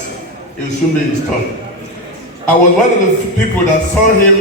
he would soon be installed. I was one of the people that saw him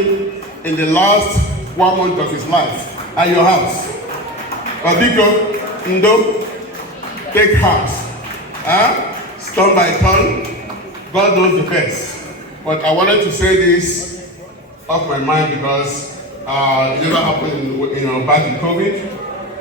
in the last 1 month of his life at your house. Abiko, Ndo, take heart. Stone by turn, God knows the best. But I wanted to say this off my mind because it never happened back in COVID,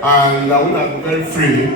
and I would have been very free.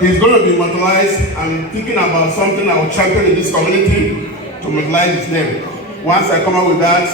He's going to be immortalized. I'm thinking about something I will champion in this community to immortalize his name. Once I come up with that,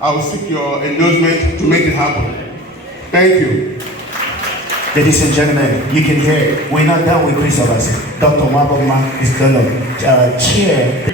I will seek your endorsement to make it happen. Thank you. Ladies and gentlemen, you can hear it. We're not done with Chris Obasi. Dr. Waboma is going to chair.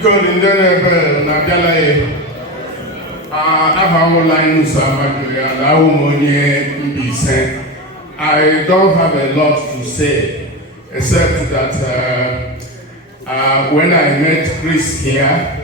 I don't have a lot to say, except that when I met Chris here,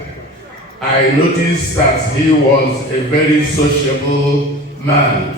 I noticed that he was a very sociable man.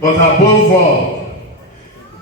But above all,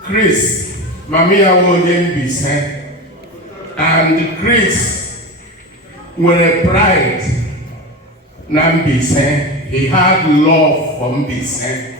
Chris, Mamia Woden Bisen, and Chris, with a pride, Nambisen, he had love for Mbisen.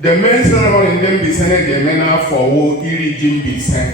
The main ceremony in Mbisen, the men for Ichie Mbisen.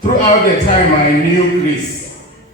Throughout the time I knew Chris,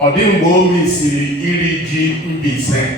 Odimbo Misiri Ichie Mbisen.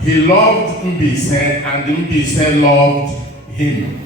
He loved Mbisen and Mbisen loved him.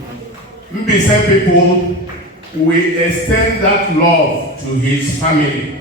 Mbisen people, we extend that love to his family,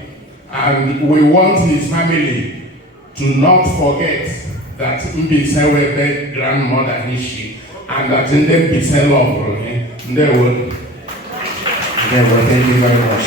and we want his family to not forget that Mbisen was their grandmother Ichie, and that Mbisen loved him. They would. Thank you very much.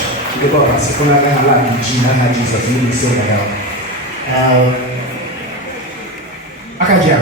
Akaja,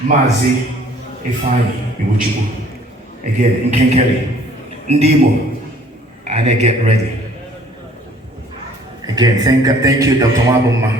Mazi, Ifeanyi, Iwuchukwu. Again, Nkeonyema, Ndimo, and I get ready. Again, thank you, Dr. Wabuma,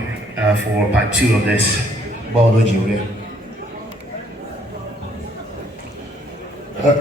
for part 2 of this biology.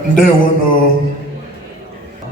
Ndewo no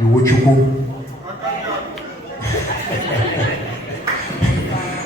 Iwuchukwu.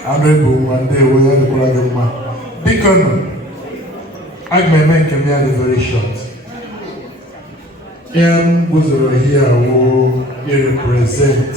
Honorable Ndewo ya dịkwara gị mma. Biko nọ, aga m eme nke m ya dị very short. Guzoro here will represent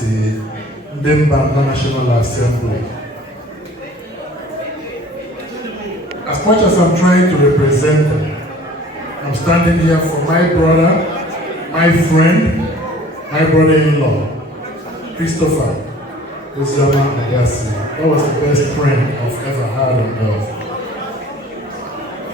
the National Assembly. As much as I'm trying to represent them, I'm standing here for my brother, my friend, my brother-in-law, Christopher Ozioma Obasi. That was the best friend I've ever had on earth.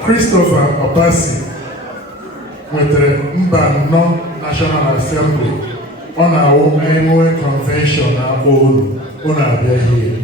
Christopher Obasi with Mba National Assembly on our annual convention on here.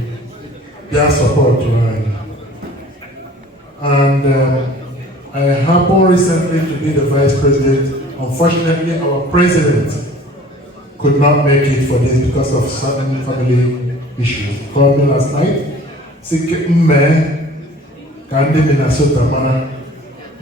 Their support to us. And I happened recently to be the vice president. Unfortunately, our president could not make it for this because of certain family issues. He called me last night. Sick Kandi Minnesota mana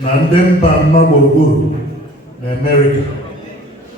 Nandemba Naburu in America.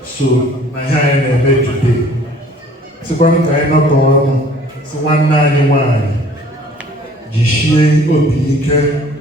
So my hand I made today. So one kind of so 191 Jishie Obike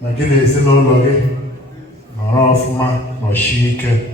Magine Sinologe Norofma or Shike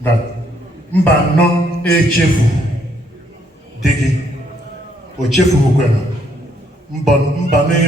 that Mba no Echefu Digi Ochefu Hukwena Mba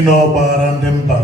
no Bara and Mba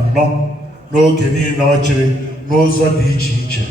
no Geni no Chiri no Zodi Ichie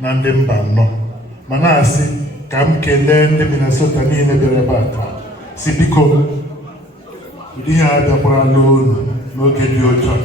Nandemba no Manasi Kam Kelen de Minnesota ni Neberebata Sibiko Udiha da Pralun no Gedi Ocha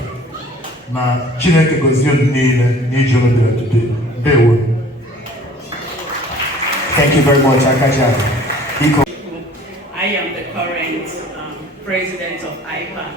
Na Chineke Gozion ni Jono today. They would. Thank you very much, Akaja. I am the current president of IPA,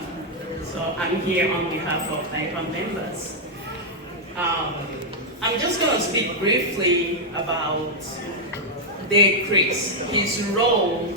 so I'm here on behalf of IPA members. I'm just going to speak briefly about Chris, his role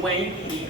when he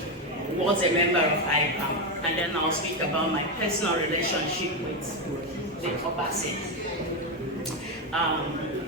was a member of IPA, and then I'll speak about my personal relationship with the Obasi.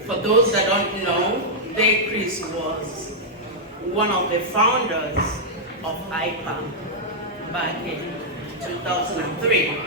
For those that don't know, Chris was one of the founders of IPA back in 2003.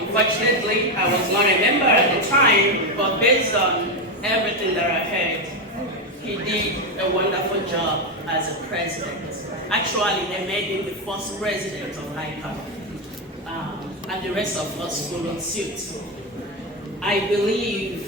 Unfortunately, I was not a member at the time, but based on everything that I heard, he did a wonderful job as a president. Actually, they made him the first president of IPA, and the rest of us followed suit. I believe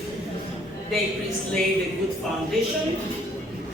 Chris laid a good foundation,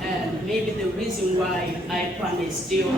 and maybe the reason why IPA is still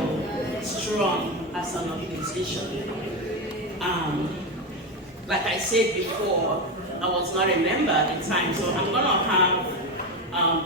strong as an organization. Like I said before, I was not a member at the time, so I'm going to have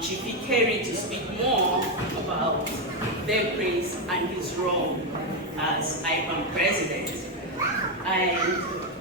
Chief Ikeri to speak more about Chris and his role as IPA president. And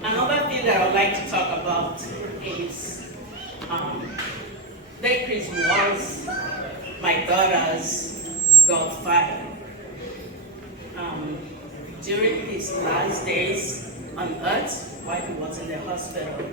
another thing that I would like to talk about is Chris was my daughter's godfather. During his last days, on earth while he was in the hospital.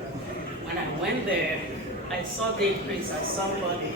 When I went there, I saw Dave Chris as somebody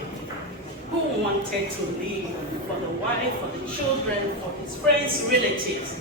who wanted to live for the wife, for the children, for his friends, relatives,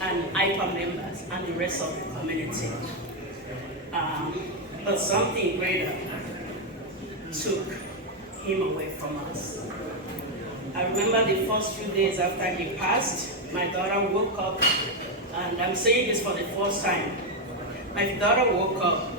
and IPA members, and the rest of the community. But something greater took him away from us. I remember the first few days after he passed, my daughter woke up, and I'm saying this for the first time. My daughter woke up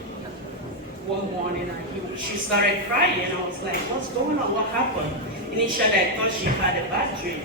one morning and she started crying, and I was like, what's going on, what happened? Initially I thought she had a bad dream,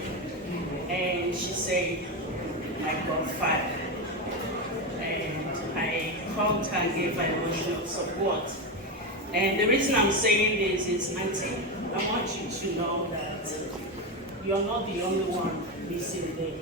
and she said, I got fired. And I called her and gave her emotional support. And the reason I'm saying this is, Auntie, I want you to know that you're not the only one missing there.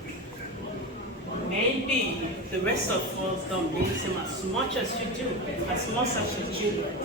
Maybe the rest of us don't miss him as much as you do, as much as your children.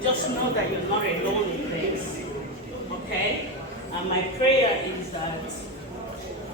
Just know that you're not alone in this, okay? And my prayer is that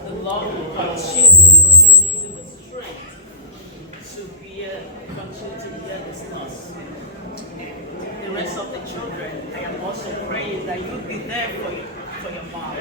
the Lord will continue to give you the strength to continue to bear this loss. The rest of the children, I am also praying that you'll be there for your mom,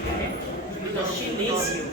okay? Because she needs you.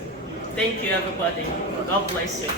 Thank you, everybody. God bless you.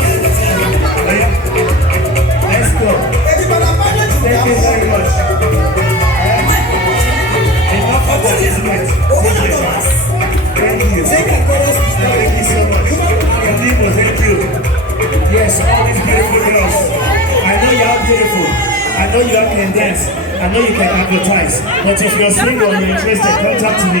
advertise. I know you can advertise, but if you're single and you're interested, contact me.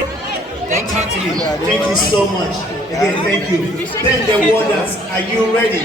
Contact me. Thank you so much. Again, thank you. Then the wonders, are you ready?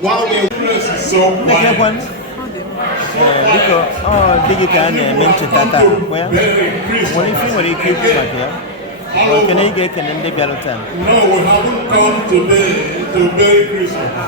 While the place is so quiet. Can I get an end of time? No, we haven't come today to bury Christmas.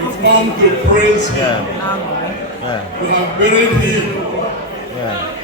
We've come to praise Him. We have buried Him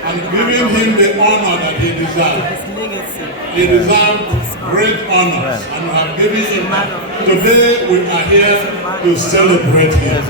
and given Him the honor that He deserves. He deserves great honors and we have given Him that. Today we are here to celebrate Him.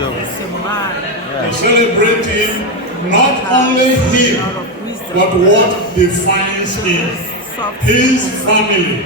To celebrate Him, not only Him, but what defines Him. His family.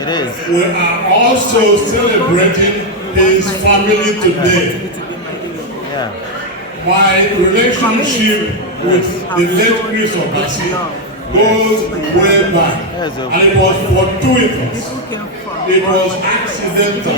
It is. We are also celebrating His family today. My relationship with the late Chris Obasi goes way back. And it was fortuitous. It was accidental.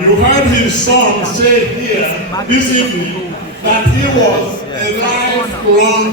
You heard his son say here this evening that he was a lifelong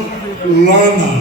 learner.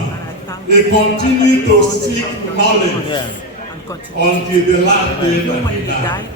He continued to seek knowledge until the last day that he died.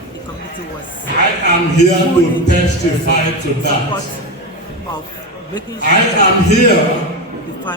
I am here to testify to that. I am here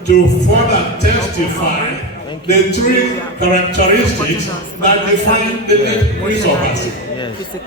to further testify the three characteristics that define the late Chris Obasi.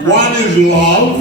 One is love,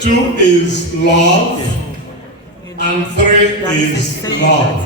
two is love, and three is love.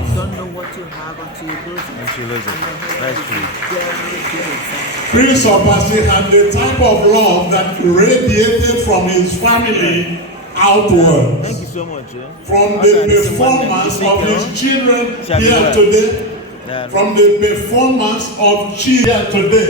Chris Obasi had the type of love that radiated from his family outwards. Thank you so much. From the performance of his children here today, from the performance of children here today,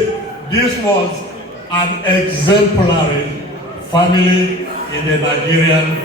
this was an exemplary family in the Nigerian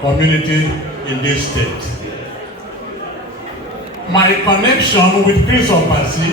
community in this state. My connection with Chris Obasi,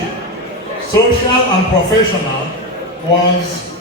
social and professional, was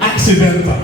accidental.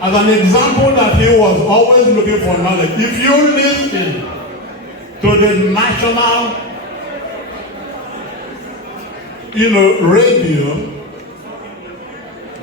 As an example that he was always looking for knowledge, if you listen to the national, radio,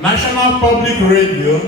national public radio,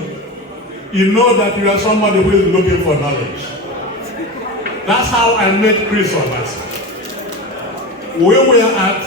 you know that you are somebody who is looking for knowledge. That's how I met Chris Obasi. We were at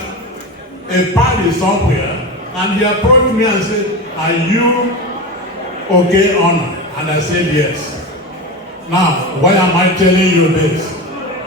a party somewhere, and he approached me and said, "Are you okay, honor?" And I said, "Yes." Now, why am I telling you this?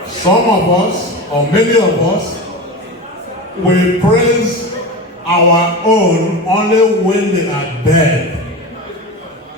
Some of us, or many of us, we praise our own only when they are dead.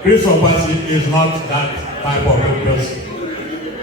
Chris Obasi is not that type of a person.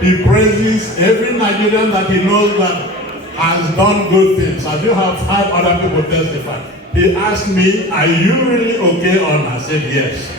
He praises every Nigerian that he knows that has done good things. I do have 5 other people testify. He asked me, "Are you really okay?" And I said, "Yes."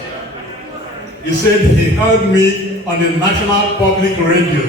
He said he heard me on the national public radio,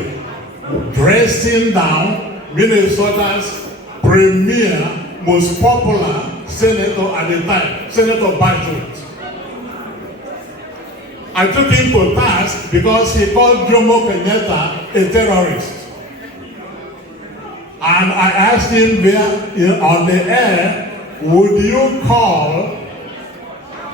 dressing down Minnesota's premier, most popular senator at the time, Senator Bajut. I took him to task because he called Jomo Kenyatta a terrorist. And I asked him there on the air, would you call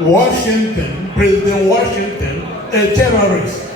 Washington, President Washington, a terrorist?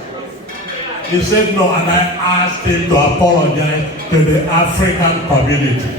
He said no, and I asked him to apologize to the African community.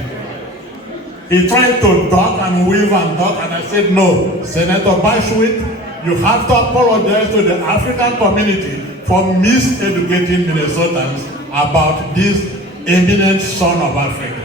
He tried to talk and weave and talk, and I said no, Senator Bashwit, you have to apologize to the African community for miseducating Minnesotans about this eminent son of Africa.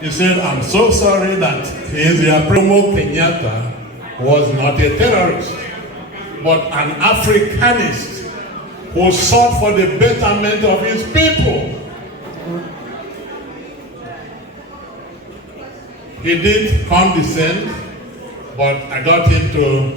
He said, "I'm so sorry that Jomo Kenyatta was not a terrorist, but an Africanist who sought for the betterment of his people." He did condescend, but I got him to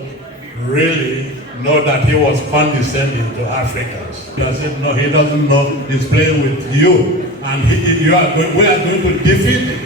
really know that he was condescending to Africans. I said, no, he doesn't know, he's playing with you, and we are going to defeat him.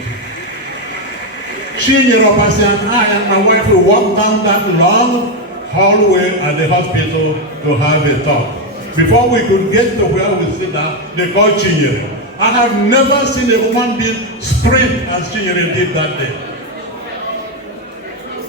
Ichie Obasi and I and my wife will walk down that long hallway at the hospital to have a talk. before we could get to where we sit down, they called Chinyere. I have never seen a human being sprint as Chinyere did that day.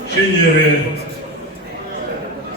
Chinyere,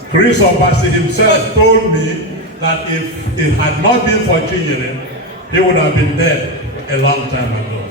Chris Obasi himself told me that if it had not been for Chinyere, he would have been dead a long time ago.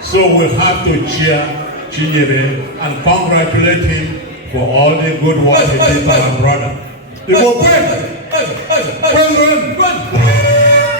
So we have to cheer Chinyere and congratulate him for all the good work he did for our brother.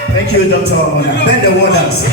Thank you, Dr. Omona. Bend the waters.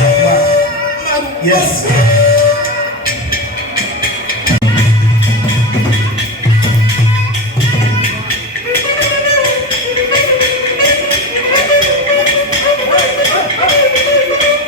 Yes.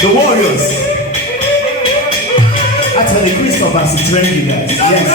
The Warriors. Atty. Chris Obasi trained you guys. Yes.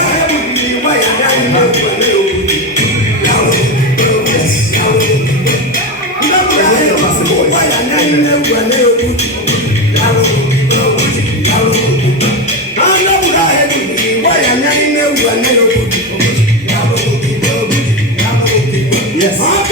Yes.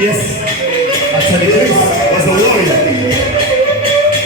Yes, Atty. Chris was a warrior,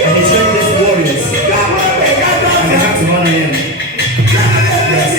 and he trained these warriors, and they have to honor him. Yes.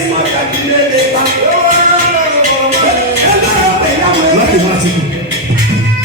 Lucky Martin,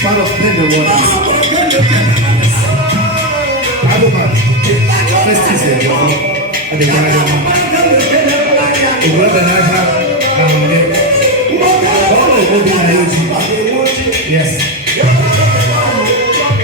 part of Bend the Waters. Agoman, first Tuesday, and the bridal. The brother and I have yes.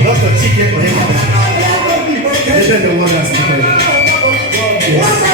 Dr. Ichie Nkeonyema. They bend the waters together. Yes.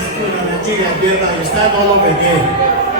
school in Nigeria, you start all over again.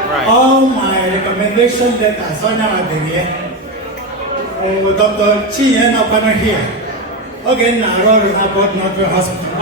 Right. All my recommendation letters on our here. Oh, Dr. Ichie Nkeonyema here. Okay, now I wrote about Northwest Hospital.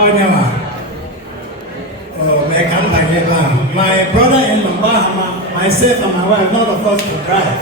Oh, my brother-in-law, myself and my wife, none of us could drive.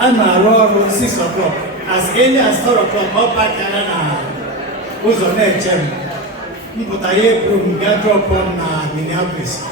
And I wrote 6 o'clock. As early as 4 o'clock, all back and Ozioma Obasi. We put a year group, got drop on Minneapolis.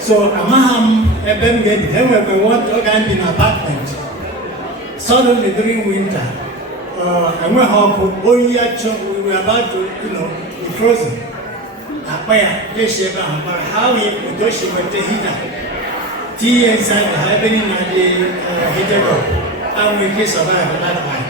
So then we want to get in an apartment. Suddenly during winter, and we were about to, be frozen. How we put the heater. Tea inside the happening at the heater up, and we can survive that time.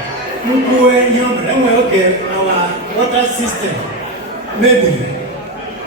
Okay, our water system, maybe.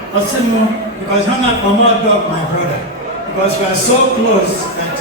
Because hung up on my dog, my brother. Because we are so close that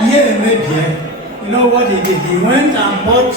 maybe, you know what he did? He went and bought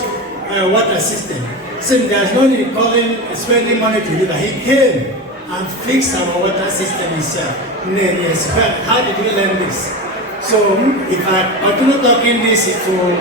a water system. Since there's no need calling, spending money to do that, he came and fixed our water system himself. Yes, but how did we learn this? So if I continue talking this, it will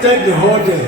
take the whole day.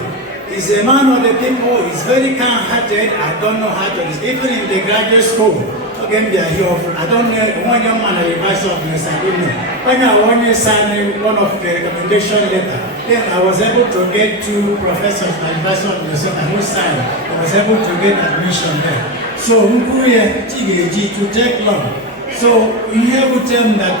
He's a man of the people, he's very kind-hearted. I don't know how to do this. Even in the graduate school, again, they are here. I don't know, one young man at the University of Minnesota, I don't know. When I wanted to sign one of the recommendation letter, then I was able to get 2 professors at the University of Minnesota who signed. I was able to get admission there. So, to take long. So, we hear with them that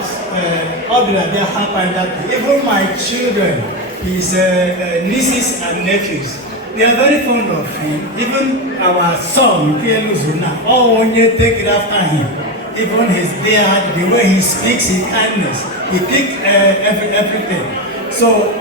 they happen that even my children, his nieces and nephews, they are very fond of him. Even our son, all when you take it after him. Even his beard, the way he speaks, his kindness, he takes everything. So,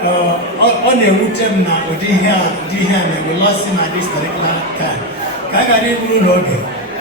on a route now, we lost him at this particular time.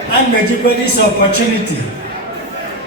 And we give this opportunity.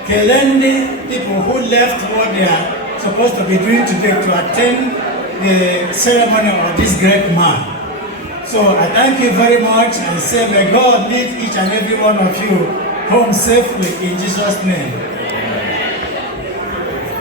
Kelendi, people who left what they are supposed to be doing today to attend the ceremony of this great man. So I thank you very much and say may God lead each and every one of you home safely in Jesus' name.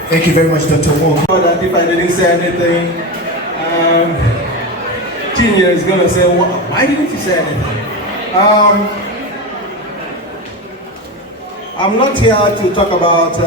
Thank you very much, Dr. Moore. That if I didn't say anything, Chinya is going to say, why didn't you say anything? I'm not here to talk about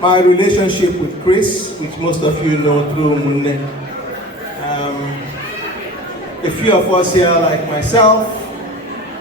my relationship with Chris, which most of you know through Munne. A few of us here, like myself,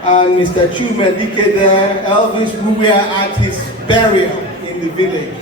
and Mr. Chumedike there, Elvis, who were at his burial in the village.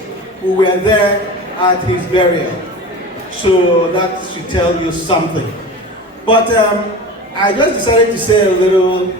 We were there at his burial. So that should tell you something. But I just decided to say a little,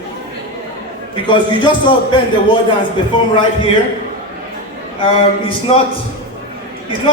because you just saw Ben the War Dance perform right here. It's not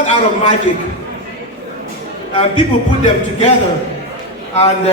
out of magic. People put them together. And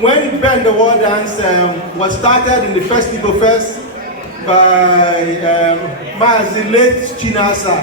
when Ben the War Dance was started in the first People Fest by the late Chinonso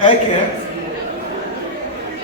Eduputa,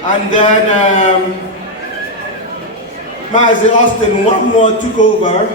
and then Mazi Austin one more took over,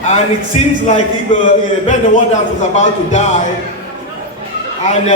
and it seems like Ben the War Dance was about to die, and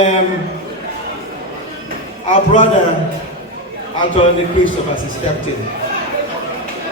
our brother Atty. Chris Obasi stepped in.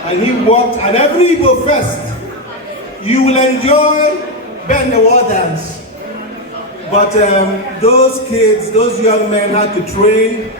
And he walked, and every Igbo Fest, you will enjoy Ben the War Dance. But those kids, those young men had to train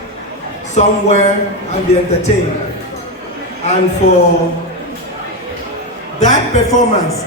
somewhere and be entertained. And for that performance,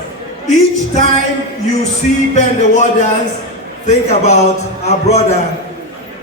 each time you see Ben the War Dance, think about our brother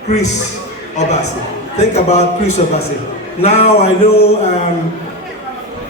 Chris Obasi. Think about Chris Obasi. Now I know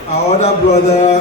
our other brother,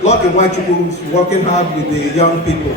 Loki Wachuku, is working hard with the young people.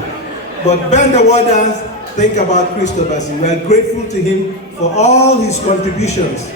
But Ben the War Dance, think about Chris Obasi. We are grateful to him for all his contributions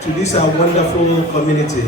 to this wonderful community.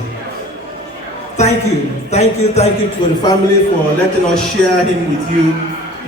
Thank you to the family for letting us share him with you.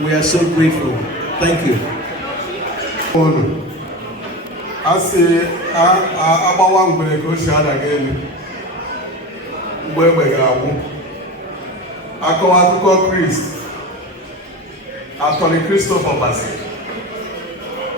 We are so grateful. Thank you. Asi agbawa mgbere ka o si adaga elu mgbe egbe ga-agwụ akọwa akụkọ Chris, Atty. Christopher Obasi.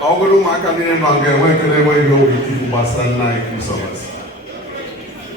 Ọ bụrụ ụmụaka niile nọ ga-enwe ekele enweghị obi ikwu gbasara nna anyị Chris Obasi.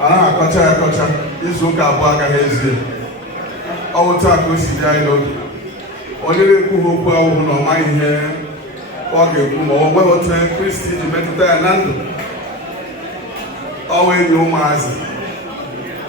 Anaghị akọcha ya akọcha, izu ụka abụọ agaghị ezie. Ọ bụ taa ka o si dị anyị n'oge. Onye na-ekwughị okwu ahụhụ na ọ maghị ihe ọ ga-ekwu ma ọ nweghị otu Kristi ji metụta ya na ndụ. Ọ wụ enyi ụmụazị,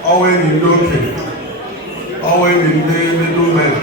ọ wụ enyi ndị okenye, ọ wụ enyi ndị middlemen.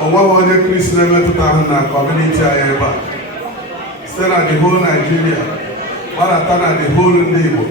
O nweghị onye Kristi na-emetụta ahụ na kọmuniti anyị ebe a. Site na the whole Nigeria, gbadata na the whole ndị Igbo,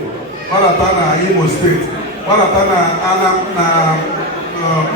gbadata na Imo steeti, gbadata na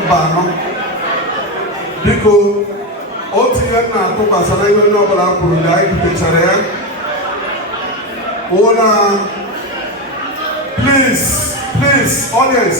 mba anọ. Biko, otu ihe m na-atụ gbasara ihe onye ọbụla kwuru na anyị butechara ya. Please, audience.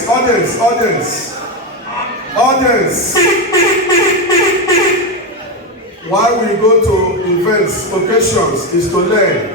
Why we go to events, occasions is to learn.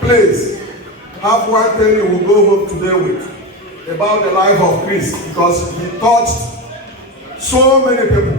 Please, have one thing you will go home today with about the life of Christ, because he touched so many people.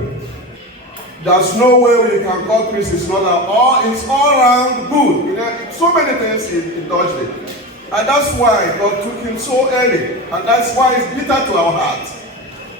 There's no way we can call Christ is not it's all around good. You know, so many things he touched it. And that's why God took him so early. And that's why it's bitter to our heart.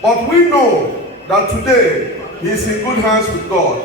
But we know that today he's in good hands with God.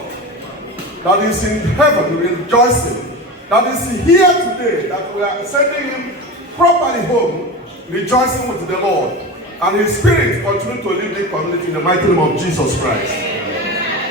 That he's in heaven rejoicing. That is here today, that we are sending him properly home, rejoicing with the Lord. And his spirit continue to live in community in the mighty name of Jesus Christ.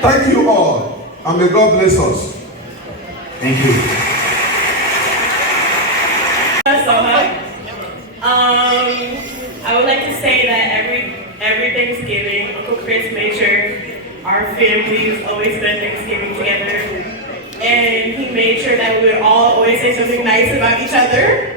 Thank you all, and may God bless us. Thank you. So much. I would like to say that every Thanksgiving, Uncle Chris made sure our families always spend Thanksgiving together, and he made sure that we would all always say something nice about each other.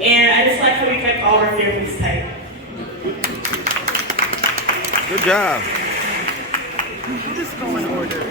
And I just like how we kept all our families tight. Good job. We'll just go in order.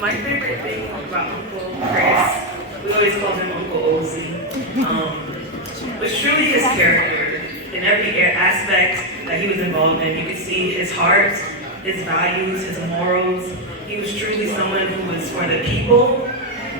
My favorite thing about Uncle Chris, we always called him Uncle Ozi, was truly his character. In every aspect that he was involved in, you could see his heart, his values, his morals. He was truly someone who was for the people,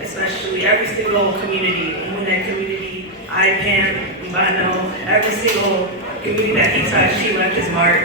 especially every single community. When that community, IPAM, Mbano, every single community that he touched, he left his mark,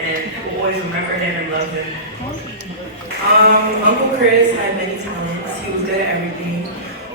and we'll always remember him and love him. Uncle Chris had many talents. He was good at everything.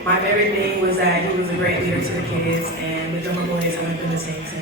My favorite thing was that he was a great leader to the kids, and the drummer boys haven't been the same since.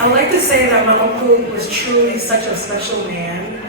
I'd like to say that my uncle was truly such a special man.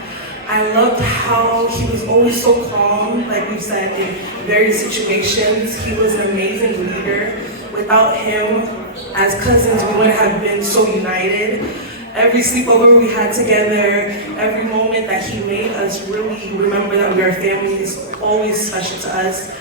I loved how he was always so calm, like we've said, in various situations. He was an amazing leader. Without him, as cousins, we wouldn't have been so united. Every sleepover we had together, every moment that he made us really remember that we are family is always special to us.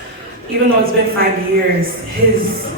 Even though it's been 5 years, his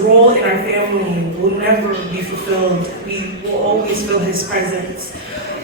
role in our family will never be fulfilled. We will always feel his presence.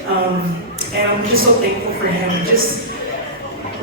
And I'm just so thankful for him. Just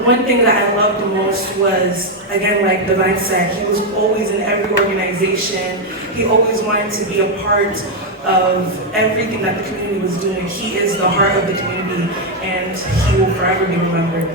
one thing that I loved the most was, again, like Divine said, he was always in every organization. He always wanted to be a part of everything that the community was doing. He is the heart of the community, and he will forever be remembered.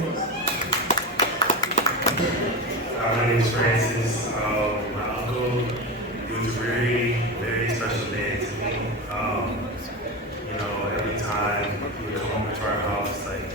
My name is Francis. My uncle, he was a very, very special man to me. You know, every time he would come over to our house, like,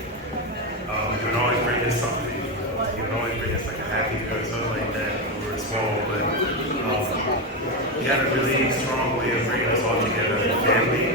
he would always bring us something. He would always bring us like a Happy Meal or something like that when we were small. But he had a really strong way of bringing us all together as a family.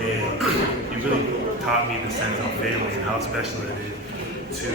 And he really taught me the sense of family and how special it is to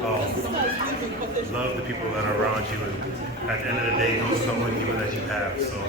love the people that are around you, and at the end of the day, those are the only people that you have. So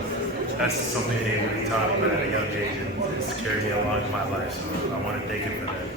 that's something that he really taught me at a young age, and it's carried me along in my life. So I want to thank him for that.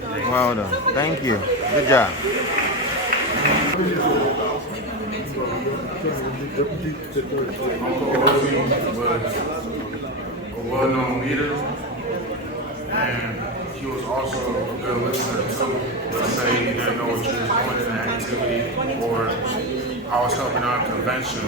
Thank well you. done. Thank you. Good job. Uncle Ozi was a well-known leader, and he was also a good listener too. Let's say he didn't know what you was doing in an activity, or I was helping out a convention,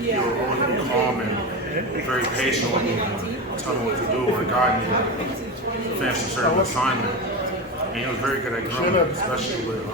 he would always be very patient with me, tell me what to do regarding finish a certain assignment. And he was very good at grilling, especially with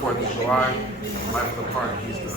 4th of July, Life of the Party. He's the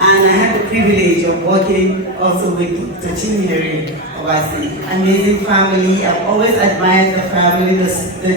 And I had the privilege of working also with the Chinonso Obasi. Amazing family. I've always admired the family, the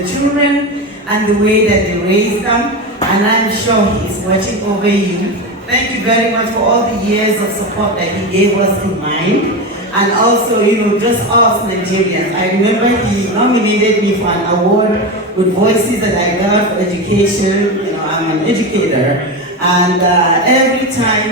children, and the way that they raised them. And I'm sure he's watching over you. Thank you very much for all the years of support that he gave us in mind. And also, just us Nigerians. I remember he nominated me for an award with Voices that I got for education. I'm an educator. And every time,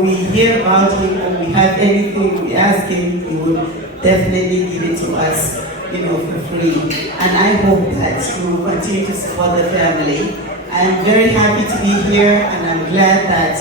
we hear about him or we have anything, we ask him, he would definitely give it to us, for free. And I hope that you will continue to support the family. I'm very happy to be here, and I'm glad that,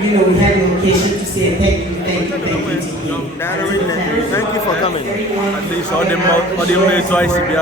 we had the occasion to say thank you to him. Thank you for coming. At least all the mates twice here.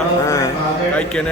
I can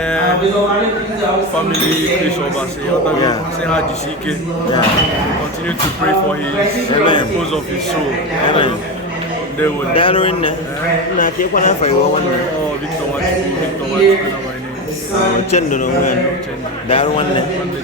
family Ichie Obasi. Say how you continue to pray for his repose of his soul. Amen. They will.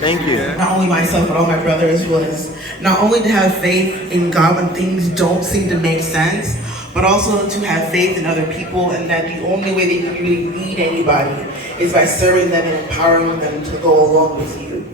Thank you. Not only myself, but all my brothers was not only to have faith in God when things don't seem to make sense, but also to have faith in other people, and that the only way that you can really lead anybody is by serving them and empowering them to go along with you.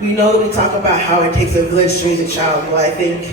We know that we talk about how it takes a village to raise a child. Well, I think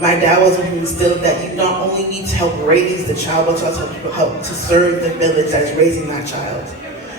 my dad was one who instilled that you not only need to help raise the child, but also help to serve the village that is raising that child.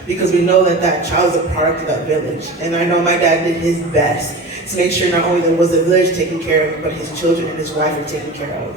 Because we know that that child is a product of that village. And I know my dad did his best to make sure not only there was a village taken care of, but his children and his wife were taken care of.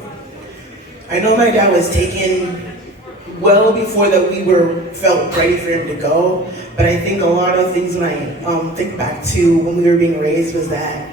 I know my dad was taken well before that we felt ready for him to go, but I think a lot of things when I think back to when we were being raised was that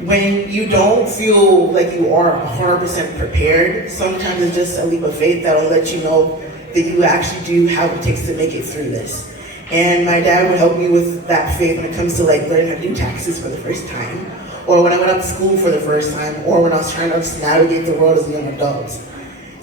when you don't feel like you are 100% prepared, sometimes it's just a leap of faith that'll let you know that you actually do have what it takes to make it through this. And my dad would help me with that faith when it comes to learning how to do taxes for the first time, or when I went up to school for the first time, or when I was trying to navigate the world as a young adult.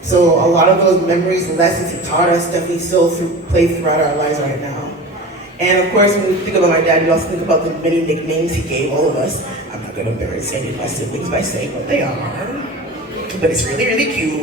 So a lot of those memories and lessons he taught us definitely still play throughout our lives right now. And of course, when we think about my dad, we also think about the many nicknames he gave all of us. I'm not gonna embarrass any of my siblings by saying what they are, but it's really, really cute.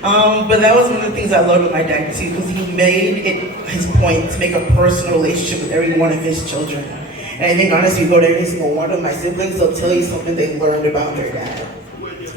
But that was one of the things I loved with my dad too, because he made it his point to make a personal relationship with every one of his children. And I think honestly, you go to every single one of my siblings, they'll tell you something they learned about their dad.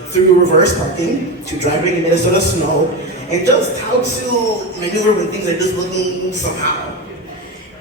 Through reverse parking, to driving in Minnesota snow, and just how to maneuver when things are just looking somehow.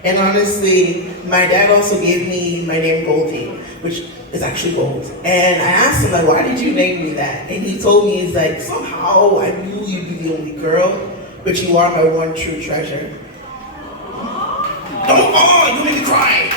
And honestly, my dad also gave me my name Goldie, which is actually gold. And I asked him, why did you name me that? And he told me, he's somehow I knew you'd be the only girl, but you are my one true treasure. You made me cry.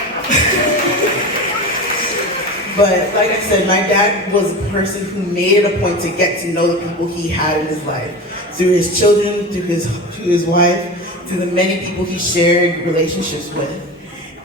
But like I said, my dad was a person who made it a point to get to know the people he had in his life. Through his children, through his wife, through the many people he shared relationships with.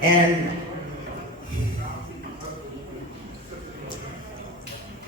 And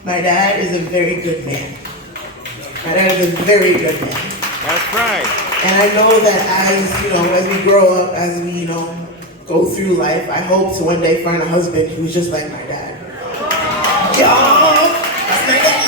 my dad is a very good man. My dad is a very good man. That's right. And I know that as we grow up, as we, go through life, I hope to one day find a husband who's just like my dad. That's my dad.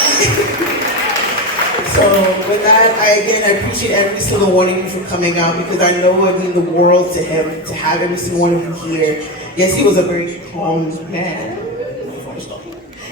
So with that, I appreciate every single one of you for coming out, because I know it means the world to him to have every single one of you here. Yes, he was a very calm man.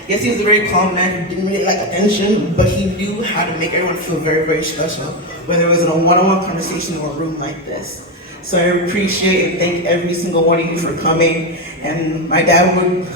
Yes, he was a very calm man who didn't really like attention, but he knew how to make everyone feel very, very special, whether it was in a one-on-one conversation or a room like this. So I appreciate and thank every single one of you for coming. And my dad would,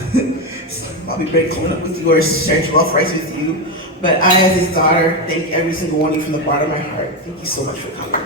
I'll be great coming up with you or sharing love rights with you. But I, as his daughter, thank every single one of you from the bottom of my heart. Thank you so much for coming.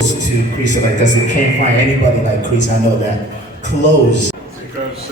To Chris like this, you can't find anybody like Chris. I know that. Close. Because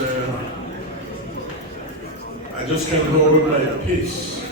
I just can't hold my peace.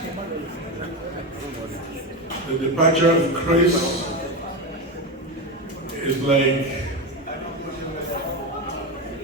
The departure of Chris is like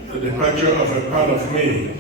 the departure of a part of me.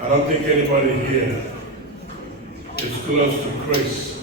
I don't think anybody here is close to Chris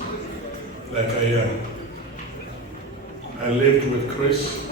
like I am. I lived with Chris.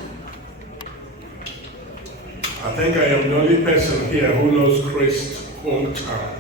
I think I am the only person here who knows Chris' hometown,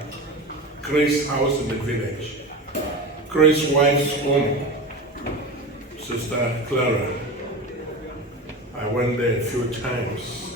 Chris' house in the village, Chris' wife's home, Sister Clara. I went there a few times.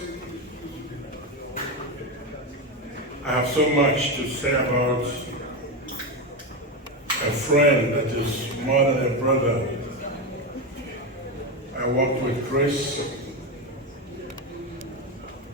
I have so much to say about a friend that is more than a brother. I worked with Chris.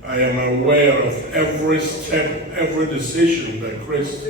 I am aware of every step, every decision that Chris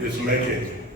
is making.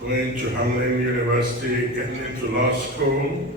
Going to Hamlin University, getting into law school.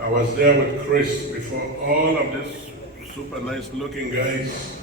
I was there with Chris before all of these super nice looking guys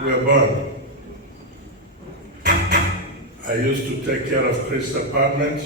were born. I used to take care of Chris' apartment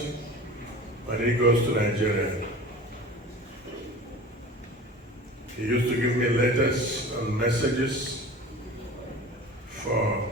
when he goes to Nigeria. He used to give me letters and messages for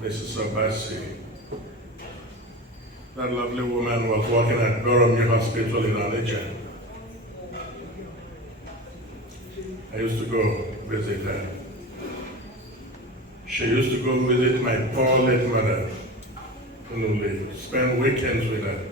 Mrs. Obasi. That lovely woman was working at Goromye Hospital in Onitsha. I used to go visit her. She used to go visit my poor late mother, spend weekends with her.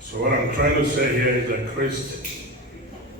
So what I'm trying to say here is that Chris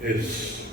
is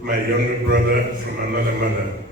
my younger brother from another mother.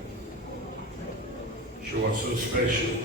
She was so special.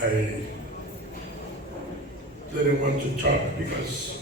I didn't want to talk because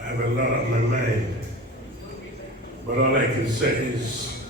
I have a lot on my mind. But all I can say is,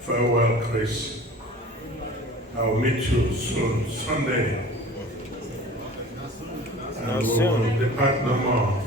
farewell, Chris. I'll meet you soon, Sunday. And we'll depart no more.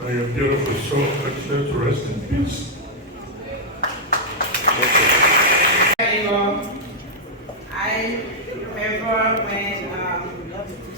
May your beautiful soul continue to rest in peace. I remember when,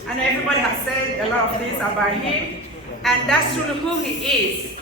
I know everybody has said a lot of things about him, and that's truly who he is.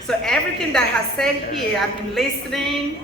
So everything that has said here, I've been listening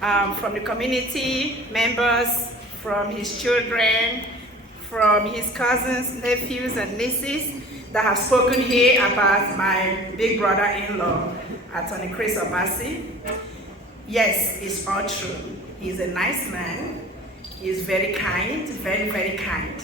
from the community members, from his children, from his cousins, nephews, and nieces that have spoken here about my big brother-in-law, Atty. Chris Obasi. Yes, it's all true. He's a nice man. He's very kind, very, very kind.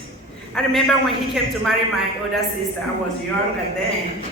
I remember when he came to marry my older sister, I was younger then.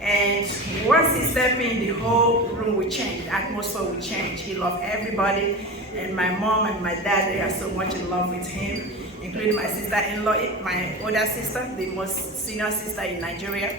And once he stepped in, the whole room would change, the atmosphere would change. He loved everybody, and my mom and my dad, they are so much in love with him, including my sister-in-law, my older sister, the most senior sister in Nigeria.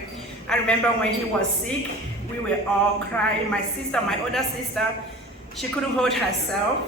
I remember when he was sick, we were all crying. My sister, my older sister, she couldn't hold herself,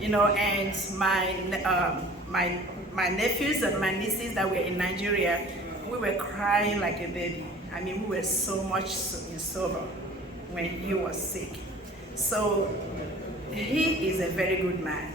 you know, and my nephews and my nieces that were in Nigeria, we were crying like a baby. I mean, we were so much in sorrow when he was sick. So he is a very good man,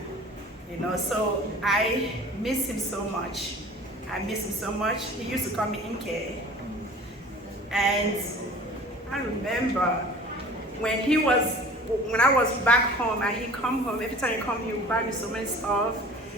you know, so I miss him so much. I miss him so much. He used to call me Inke. And I remember when I was back home and he'd come home, every time he come, he would buy me so many stuff.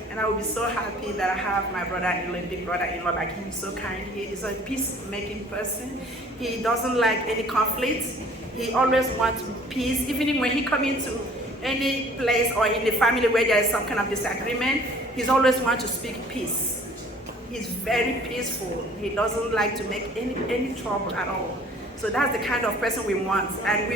And I would be so happy that I have my brother-in-law, big brother-in-law like him, so kind. He is a peacemaking person. He doesn't like any conflict. He always wants peace. Even when he comes into any place or in the family where there is some kind of disagreement, he's always want to speak peace. He's very peaceful. He doesn't like to make any trouble at all. So that's the kind of person we want. And we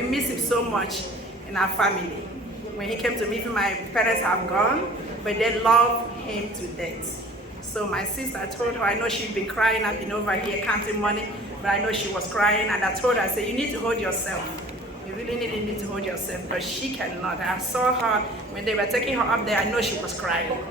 miss him so much in our family. When he came to me, my parents have gone, but they love him to death. So my sister, I told her, I know she'd been crying, I've been over here counting money, but I know she was crying, and I told her, I said, you need to hold yourself. You really need to hold yourself, but she cannot. I saw her, when they were taking her up there, I know she was crying.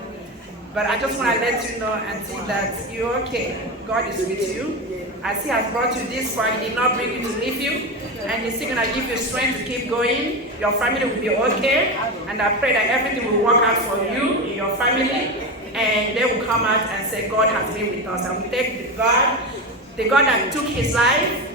But I just want to let you know, Auntie, that you're okay. God is with you. As he has brought you this far, he did not bring you to leave you, and he's still going to give you strength to keep going. Your family will be okay, and I pray that everything will work out for you, your family, and they will come out and say, God has been with us. And we take the God that took his life,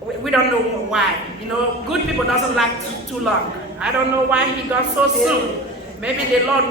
we don't know why. You know, good people doesn't last too long. I don't know why he got so soon. Maybe the Lord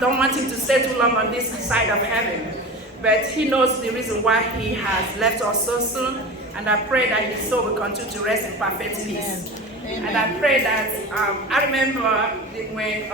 don't want him to stay too long on this side of heaven. But he knows the reason why he has left us so soon. And I pray that his soul will continue to rest in perfect peace. Amen. And I pray that, I remember when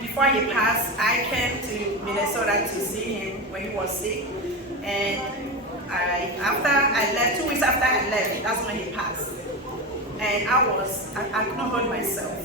before he passed, I came to Minnesota to see him when he was sick. And after I left, 2 weeks after I left, that's when he passed. And I couldn't hold myself.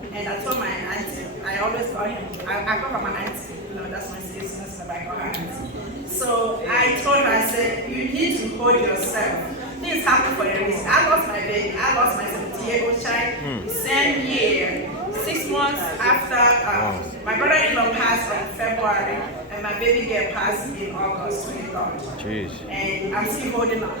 And I told my auntie, I always call him, I call her my auntie, you know, that's my sister, but I call her auntie. So I told her, I said, you need to hold yourself. Things happen for a reason. I lost my baby, I lost my 17-year-old child, same year, 6 months after my brother-in-law passed in February, and my baby girl passed in August 23rd. Jeez. And I'm still holding on.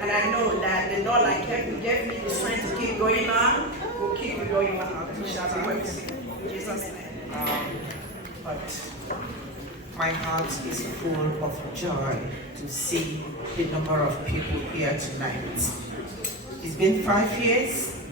And I know that the Lord gave me the strength to keep going on, will keep me going on. In Jesus' name. But my heart is full of joy to see the number of people here tonight. It's been 5 years,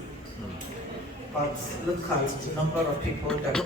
but look at the number of people that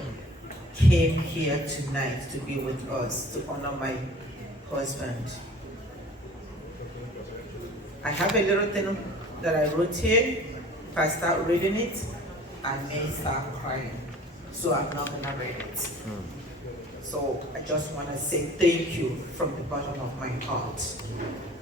came here tonight to be with us, to honor my husband. I have a little thing that I wrote here. If I start reading it, I may start crying. So I'm not gonna read it. So I just wanna say thank you from the bottom of my heart.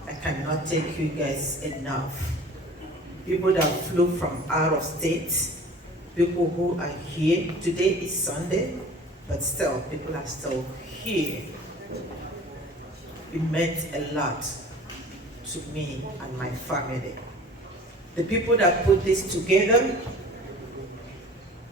I cannot thank you guys enough. People that flew from out of state, people who are here. Today is Sunday, but still, people are still here. It meant a lot to me and my family. The people that put this together,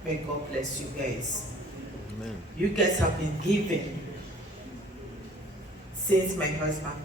may God bless you guys. Amen. You guys have been giving since my husband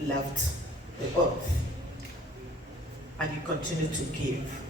left the earth, and you continue to give.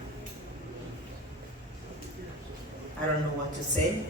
I don't know what to say,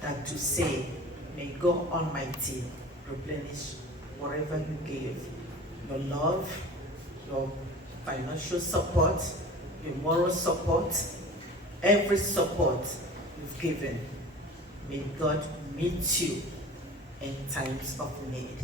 than to say, may God Almighty replenish whatever you gave. Your love, your financial support, your moral support, every support you've given. May God meet you in times of need.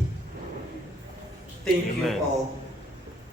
Thank Amen. you all.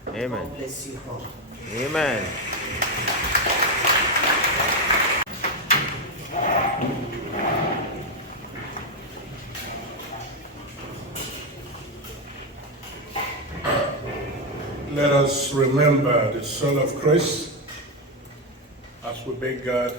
Amen. God bless you all. Amen. Let us remember the soul of Christ as we beg God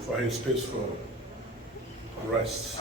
for his peaceful rest.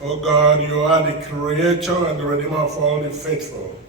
Oh God, you are the creator and the redeemer of all the faithful.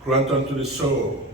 Grant unto the soul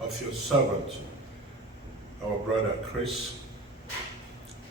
of your servant, our brother Chris,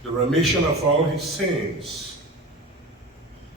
the remission of all his sins,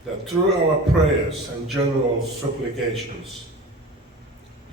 that through our prayers and general supplications,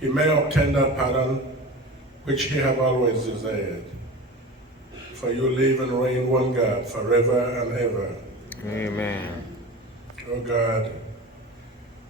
he may obtain that pardon which he have always desired. For you live and reign one God forever and ever. Amen. Oh God,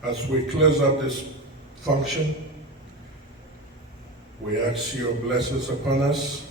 as we close up this function, we ask your blessings upon us.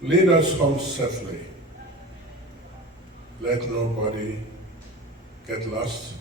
Lead us home safely. Let nobody get lost.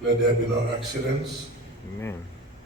Let there be no accidents. Amen.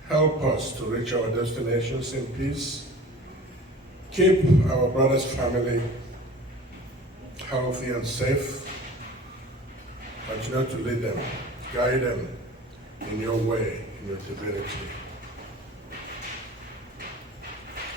Help us to reach our destinations in peace. Keep our brother's family healthy and safe. Continue to lead them, guide them in your way, in your divinity.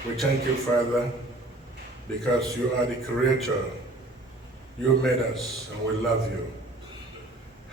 We thank you, Father, because you are the creator. You made us and we love you.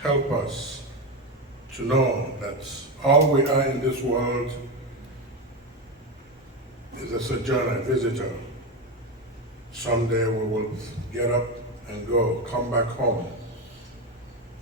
Help us to know that all we are in this world is a sojourner, a visitor. Someday we will get up and go, come back home.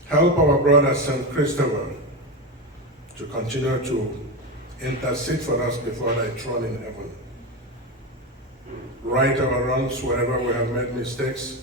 Help our brother St. Christopher to continue to intercede for us before thy throne in heaven. right our wrongs wherever we have made mistakes,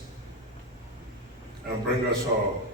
and bring us all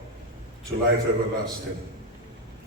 to life everlasting.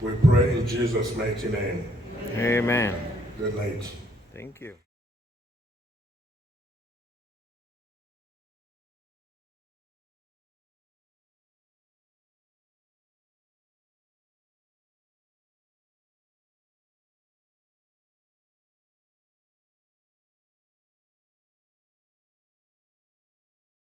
We pray in Jesus' mighty name. Amen. Good night. Thank you.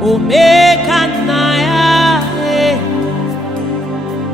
Omekanaya,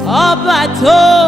Obato.